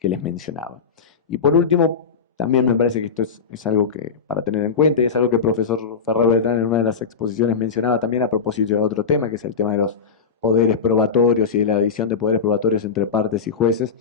les mencionaba. Y por último, también me parece que esto es algo que para tener en cuenta, y es algo que el profesor Ferrer Beltrán en una de las exposiciones mencionaba también a propósito de otro tema, que es el tema de los poderes probatorios y de la división de poderes probatorios entre partes y jueces.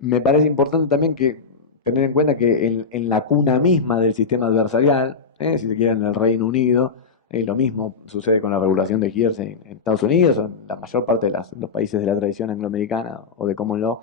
Me parece importante también tener en cuenta que en la cuna misma del sistema adversarial, si se quiere en el Reino Unido, lo mismo sucede con la regulación de hearsay en Estados Unidos, o en la mayor parte de los países de la tradición angloamericana o de common law,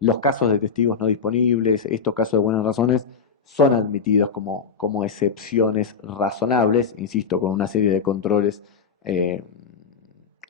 los casos de testigos no disponibles, estos casos de buenas razones, son admitidos como excepciones razonables, insisto, con una serie de controles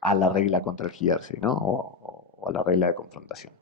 a la regla contra el hearsay, ¿no? O a la regla de confrontación.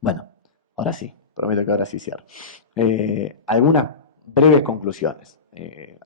Bueno, ahora sí, prometo que ahora sí cierro. Algunas breves conclusiones,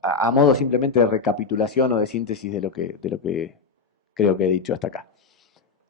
a modo simplemente de recapitulación o de síntesis de lo que creo que he dicho hasta acá.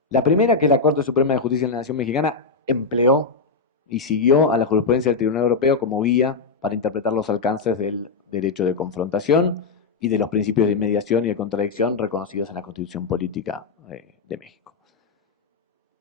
La primera, que la Corte Suprema de Justicia de la Nación Mexicana empleó y siguió a la jurisprudencia del Tribunal Europeo como guía para interpretar los alcances del derecho de confrontación y de los principios de inmediación y de contradicción reconocidos en la Constitución Política de México.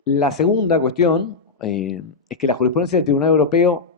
La segunda cuestión es que la jurisprudencia del Tribunal Europeo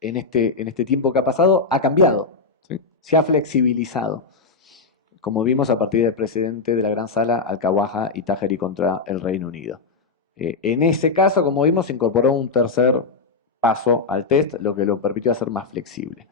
en este tiempo que ha pasado ha cambiado, ¿sí? Se ha flexibilizado, como vimos a partir del precedente de la Gran Sala Alcahuaja y Tajeri contra el Reino Unido. En ese caso, como vimos, se incorporó un tercer paso al test, lo que lo permitió hacer más flexible.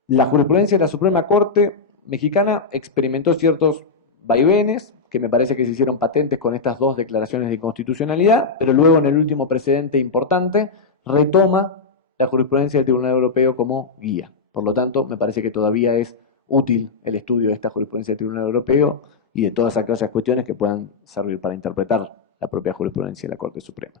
La jurisprudencia de la Suprema Corte mexicana experimentó ciertos vaivenes que me parece que se hicieron patentes con estas dos declaraciones de inconstitucionalidad, pero luego en el último precedente importante retoma la jurisprudencia del Tribunal Europeo como guía. Por lo tanto, me parece que todavía es útil el estudio de esta jurisprudencia del Tribunal Europeo y de todas aquellas cuestiones que puedan servir para interpretar la propia jurisprudencia de la Corte Suprema.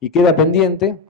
Y queda pendiente,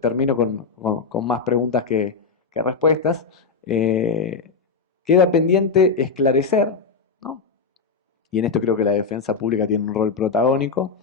termino con más preguntas que respuestas, queda pendiente esclarecer, ¿no? Y en esto creo que la defensa pública tiene un rol protagónico,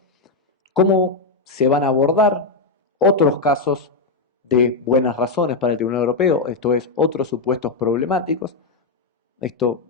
cómo se van a abordar otros casos de buenas razones para el Tribunal Europeo, esto es, otros supuestos problemáticos. Esto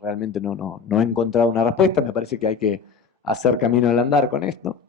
realmente no he encontrado una respuesta, me parece que hay que hacer camino al andar con esto.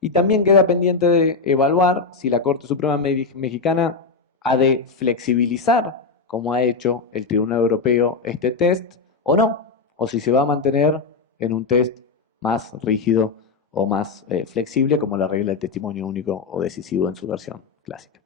Y también queda pendiente de evaluar si la Corte Suprema Mexicana ha de flexibilizar, como ha hecho el Tribunal Europeo, este test, o no, o si se va a mantener en un test más rígido o más flexible, como la regla del testimonio único o decisivo en su versión clásica.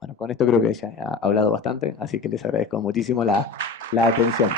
Bueno, con esto creo que ya he hablado bastante, así que les agradezco muchísimo la atención.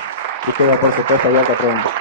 Y queda, por supuesto, abierta a preguntas.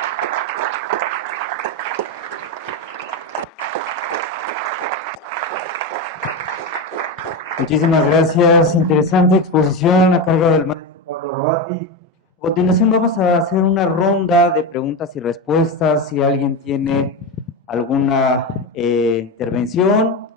Muchísimas gracias. Interesante exposición a cargo del maestro Pablo Robati. A continuación vamos a hacer una ronda de preguntas y respuestas. Si alguien tiene alguna intervención,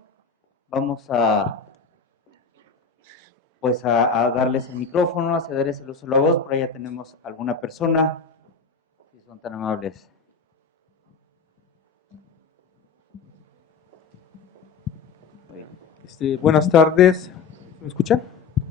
vamos a darles el micrófono, a cederles el uso de la voz. Por ahí ya tenemos alguna persona, si son tan amables. Buenas tardes, ¿me escuchan?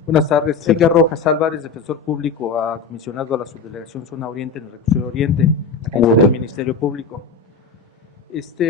Buenas tardes, Sí. Edgar Rojas Álvarez, defensor público, comisionado a la Subdelegación Zona Oriente en el Reclusorio Oriente, agencia del Ministerio Público.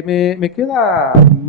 Me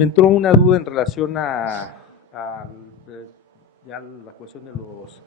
entró una duda en relación a la cuestión de los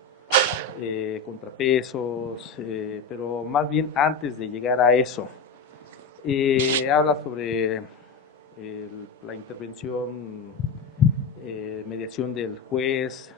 contrapesos, pero más bien antes de llegar a eso, habla sobre la intervención, mediación del juez.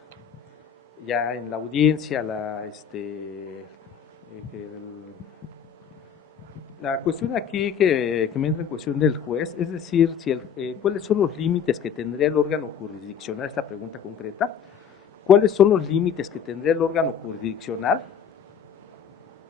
ya en la audiencia la cuestión aquí que me entra en cuestión del juez, es decir, ¿cuáles son los límites que tendría el órgano jurisdiccional? Esta pregunta concreta. ¿Cuáles son los límites que tendría el órgano jurisdiccional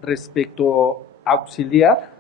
respecto a auxiliar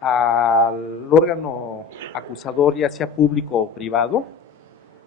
al órgano acusador, ya sea público o privado,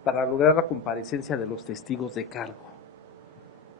para lograr la comparecencia de los testigos de cargo?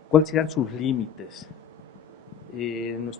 ¿Cuáles serían sus límites? En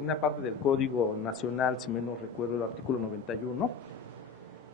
una parte del Código Nacional, si menos recuerdo, el artículo 91,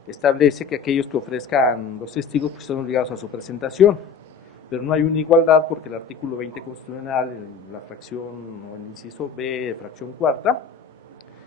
establece que aquellos que ofrezcan los testigos pues son obligados a su presentación, pero no hay una igualdad porque el artículo 20 constitucional, en la fracción o el inciso B, fracción cuarta,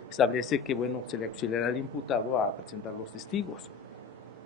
establece que, bueno, se le auxiliará al imputado a presentar los testigos.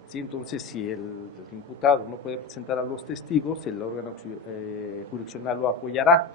¿Sí? Entonces, si el imputado no puede presentar a los testigos, el órgano jurisdiccional lo apoyará.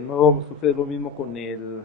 No sucede lo mismo con el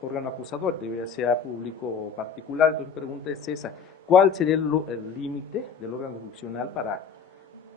órgano acusador, debería ser público o particular. Entonces, mi pregunta es esa: ¿cuál sería el límite del órgano jurisdiccional para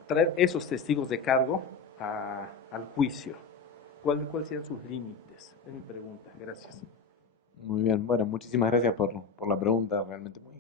traer esos testigos de cargo al juicio? ¿Cuáles serían sus límites? Es mi pregunta. Gracias. Muy bien, bueno, muchísimas gracias por la pregunta, realmente muy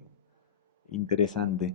interesante.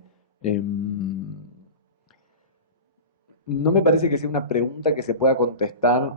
No me parece que sea una pregunta que se pueda contestar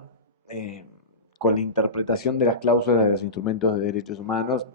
con la interpretación de las cláusulas de los instrumentos de derechos humanos.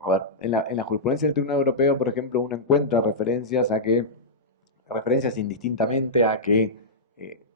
A ver, en la jurisprudencia del Tribunal Europeo, por ejemplo, uno encuentra referencias indistintamente a que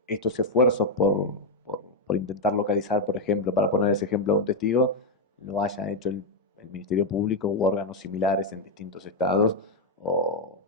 estos esfuerzos por intentar localizar, por ejemplo, para poner ese ejemplo a un testigo, lo haya hecho el Ministerio Público u órganos similares en distintos estados o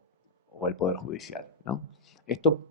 el Poder Judicial, ¿no? Esto,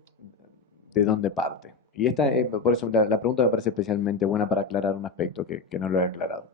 ¿de dónde parte? Y por eso la pregunta me parece especialmente buena para aclarar un aspecto que no lo he aclarado.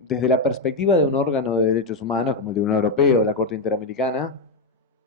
Desde la perspectiva de un órgano de derechos humanos, como el Tribunal Europeo o la Corte Interamericana,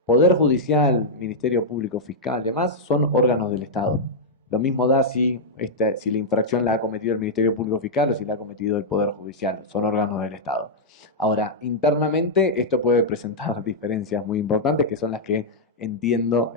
Poder Judicial, Ministerio Público, Fiscal y demás son órganos del Estado. Lo mismo da si la infracción la ha cometido el Ministerio Público Fiscal o si la ha cometido el Poder Judicial. Son órganos del Estado. Ahora, internamente esto puede presentar diferencias muy importantes que son las que entiendo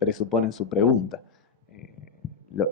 presuponen su pregunta.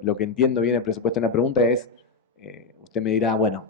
Lo que entiendo viene presupuesto en la pregunta es, usted me dirá, bueno,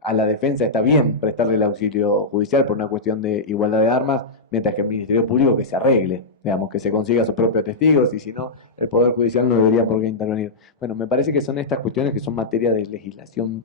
a la defensa está bien prestarle el auxilio judicial por una cuestión de igualdad de armas, mientras que el Ministerio Público que se arregle, digamos, que se consiga sus propios testigos, y si no, el Poder Judicial no debería por qué intervenir. Bueno, me parece que son estas cuestiones que son materia de legislación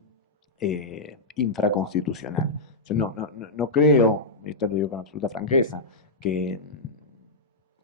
infraconstitucional. Yo no creo, y esto lo digo con absoluta franqueza, que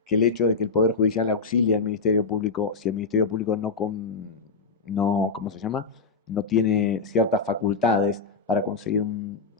el hecho de que el Poder Judicial auxilie al Ministerio Público, si el Ministerio Público ¿cómo se llama?, no tiene ciertas facultades para conseguir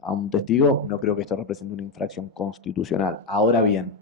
a un testigo, no creo que esto represente una infracción constitucional. Ahora bien,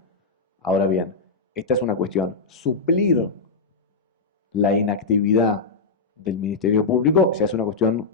esta es una cuestión. Suplir la inactividad del Ministerio Público ya es una cuestión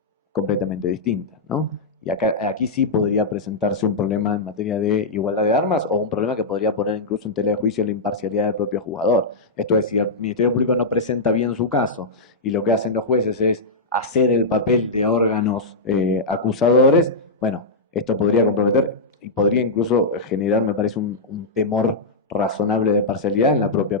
completamente distinta, ¿no? Y aquí sí podría presentarse un problema en materia de igualdad de armas o un problema que podría poner incluso en tela de juicio la imparcialidad del propio jugador. Esto es, si el Ministerio Público no presenta bien su caso y lo que hacen los jueces es hacer el papel de órganos acusadores, bueno, esto podría comprometer y podría incluso generar, me parece, un temor razonable de parcialidad en la propia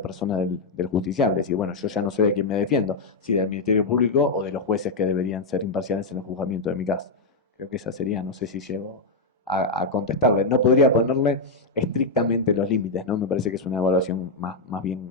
persona del justiciable. Es decir, bueno, yo ya no sé de quién me defiendo, si del Ministerio Público o de los jueces que deberían ser imparciales en el juzgamiento de mi caso. Creo que esa sería, no sé si llego a contestarle. No podría ponerle estrictamente los límites, ¿no? Me parece que es una evaluación más bien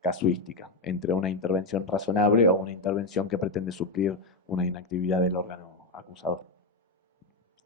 casuística, entre una intervención razonable o una intervención que pretende suplir una inactividad del órgano acusador.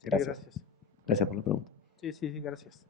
Gracias. Gracias por la pregunta. Sí, gracias.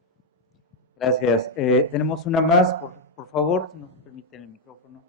Gracias. Tenemos una más, por favor, si nos permiten el micrófono.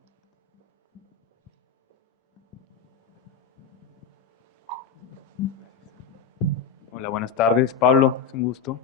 Hola, buenas tardes, Pablo, es un gusto.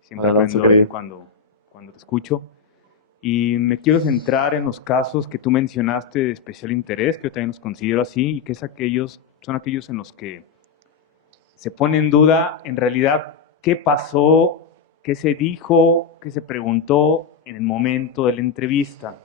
Siempre aprendo cuando te escucho. Y me quiero centrar en los casos que tú mencionaste de especial interés, que yo también los considero así, y que son aquellos en los que se pone en duda, en realidad, qué pasó, qué se dijo, qué se preguntó en el momento de la entrevista.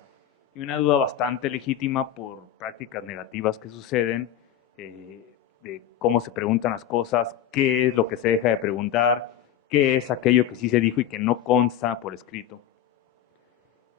Y una duda bastante legítima por prácticas negativas que suceden, de cómo se preguntan las cosas, qué es lo que se deja de preguntar, qué es aquello que sí se dijo y que no consta por escrito.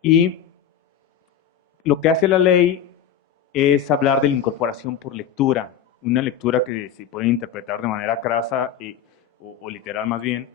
Y lo que hace la ley es hablar de la incorporación por lectura, una lectura que se puede interpretar de manera crasa o literal más bien,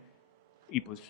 y pues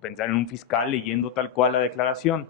pensar en un fiscal leyendo tal cual la declaración.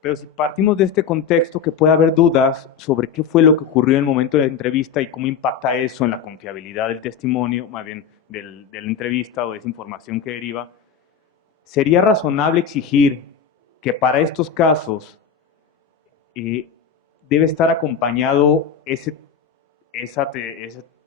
Pero si partimos de este contexto, que puede haber dudas sobre qué fue lo que ocurrió en el momento de la entrevista y cómo impacta eso en la confiabilidad del testimonio, más bien de la entrevista o de esa información que deriva, sería razonable exigir que para estos casos debe estar acompañado ese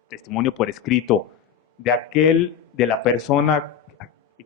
testimonio por escrito de la persona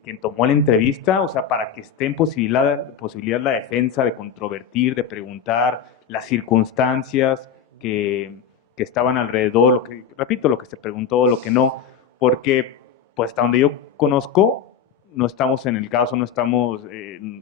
quien tomó la entrevista, o sea, para que esté en posibilidad la defensa de controvertir, de preguntar las circunstancias que estaban alrededor, repito, lo que se preguntó, lo que no, porque pues hasta donde yo conozco, no estamos en el caso, no estamos,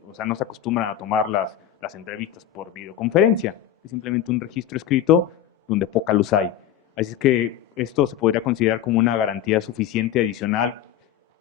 o sea, no se acostumbran a tomar las entrevistas por videoconferencia, es simplemente un registro escrito donde poca luz hay. Así es que esto se podría considerar como una garantía suficiente adicional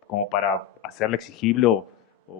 como para hacerla exigible o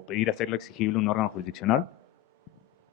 pedir hacerla exigible un órgano jurisdiccional.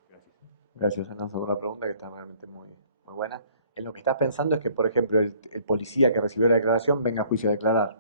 Gracias. Gracias, Hernando, por la pregunta que está realmente muy buena. En lo que estás pensando es que, por ejemplo, el policía que recibió la declaración venga a juicio a declarar.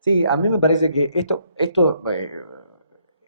Sí, a mí me parece que esto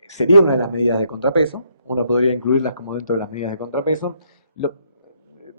sería una de las medidas de contrapeso. Uno podría incluirlas como dentro de las medidas de contrapeso.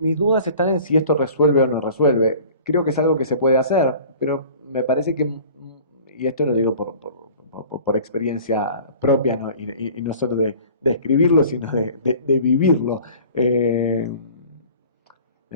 Mis dudas están en si esto resuelve o no resuelve. Creo que es algo que se puede hacer, pero me parece que, y esto lo digo por experiencia propia, ¿no? Y no solo de escribirlo, sino de vivirlo. Me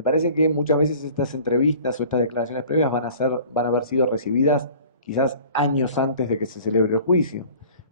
parece que muchas veces estas entrevistas o estas declaraciones previas van a haber sido recibidas quizás años antes de que se celebre el juicio,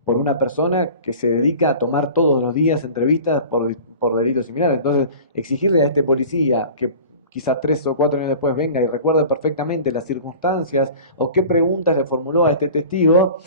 por una persona que se dedica a tomar todos los días entrevistas por delitos similares. Entonces, exigirle a este policía que quizás 3 o 4 años después venga y recuerde perfectamente las circunstancias o qué preguntas le formuló a este testigo,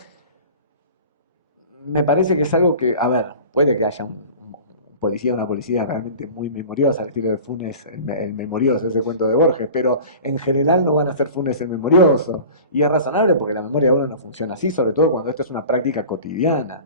me parece que es algo que, a ver, puede que haya una policía realmente muy memoriosa, al estilo de Funes, el memorioso, ese cuento de Borges, pero en general no van a ser Funes el memorioso. Y es razonable porque la memoria de uno no funciona así, sobre todo cuando esto es una práctica cotidiana.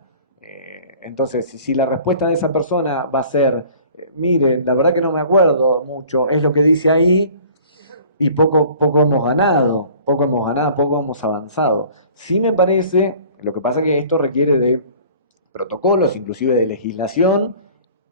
Entonces, si la respuesta de esa persona va a ser, mire, la verdad que no me acuerdo mucho, es lo que dice ahí, y poco hemos ganado, poco hemos avanzado. Sí me parece, lo que pasa es que esto requiere de protocolos, inclusive de legislación,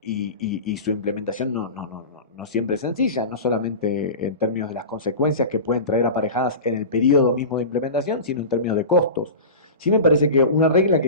y su implementación no siempre es sencilla, no solamente en términos de las consecuencias que pueden traer aparejadas en el periodo mismo de implementación, sino en términos de costos. Sí me parece que una regla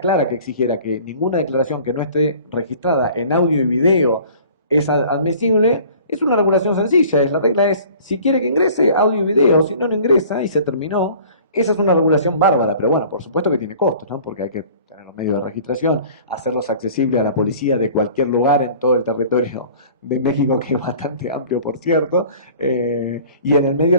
clara que exigiera que ninguna declaración que no esté registrada en audio y video es admisible, es una regulación sencilla. La regla es, si quiere que ingrese, audio y video, si no, no ingresa y se terminó. Esa es una regulación bárbara, pero bueno, por supuesto que tiene costos, ¿no? Porque hay que tener los medios de registración, hacerlos accesibles a la policía de cualquier lugar en todo el territorio de México, que es bastante amplio, por cierto, y en el medio de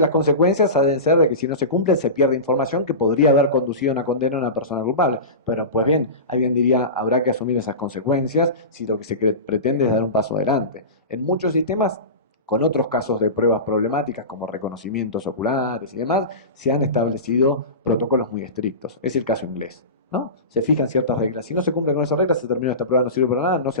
las consecuencias ha de ser de que si no se cumplen se pierde información que podría haber conducido a una condena a una persona culpable. Pero pues bien, alguien diría, habrá que asumir esas consecuencias si lo que se pretende es dar un paso adelante. En muchos sistemas, con otros casos de pruebas problemáticas como reconocimientos oculares y demás, se han establecido protocolos muy estrictos. Es el caso inglés, ¿no? Se fijan ciertas reglas. Si no se cumplen con esas reglas, se terminó esta prueba, no sirve para nada, no se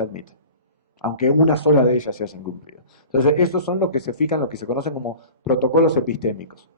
admite. Aunque una sola de ellas se haya incumplido. Entonces, estos son los que se fijan, lo que se conocen como protocolos epistémicos.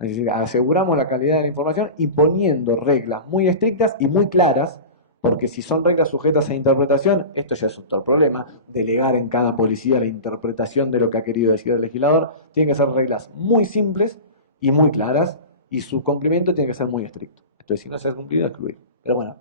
Es decir, aseguramos la calidad de la información imponiendo reglas muy estrictas y muy claras, porque si son reglas sujetas a interpretación, esto ya es otro problema, delegar en cada policía la interpretación de lo que ha querido decir el legislador. Tienen que ser reglas muy simples y muy claras, y su cumplimiento tiene que ser muy estricto. Entonces, si no se ha cumplido, excluir. Pero bueno,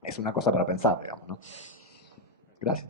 es una cosa para pensar, digamos, ¿no? Gracias.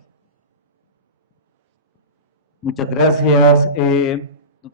Muchas gracias.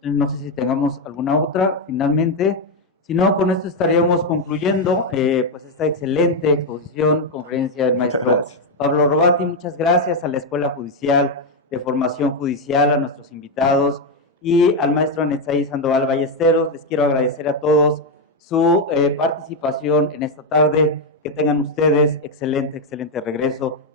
No sé si tengamos alguna otra, finalmente. Si no, con esto estaríamos concluyendo pues esta excelente exposición, conferencia del maestro Pablo Robati. Muchas gracias a la Escuela Judicial de Formación Judicial, a nuestros invitados y al maestro Netzaí Sandoval Ballesteros. Les quiero agradecer a todos su participación en esta tarde. Que tengan ustedes excelente regreso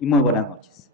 y muy buenas noches.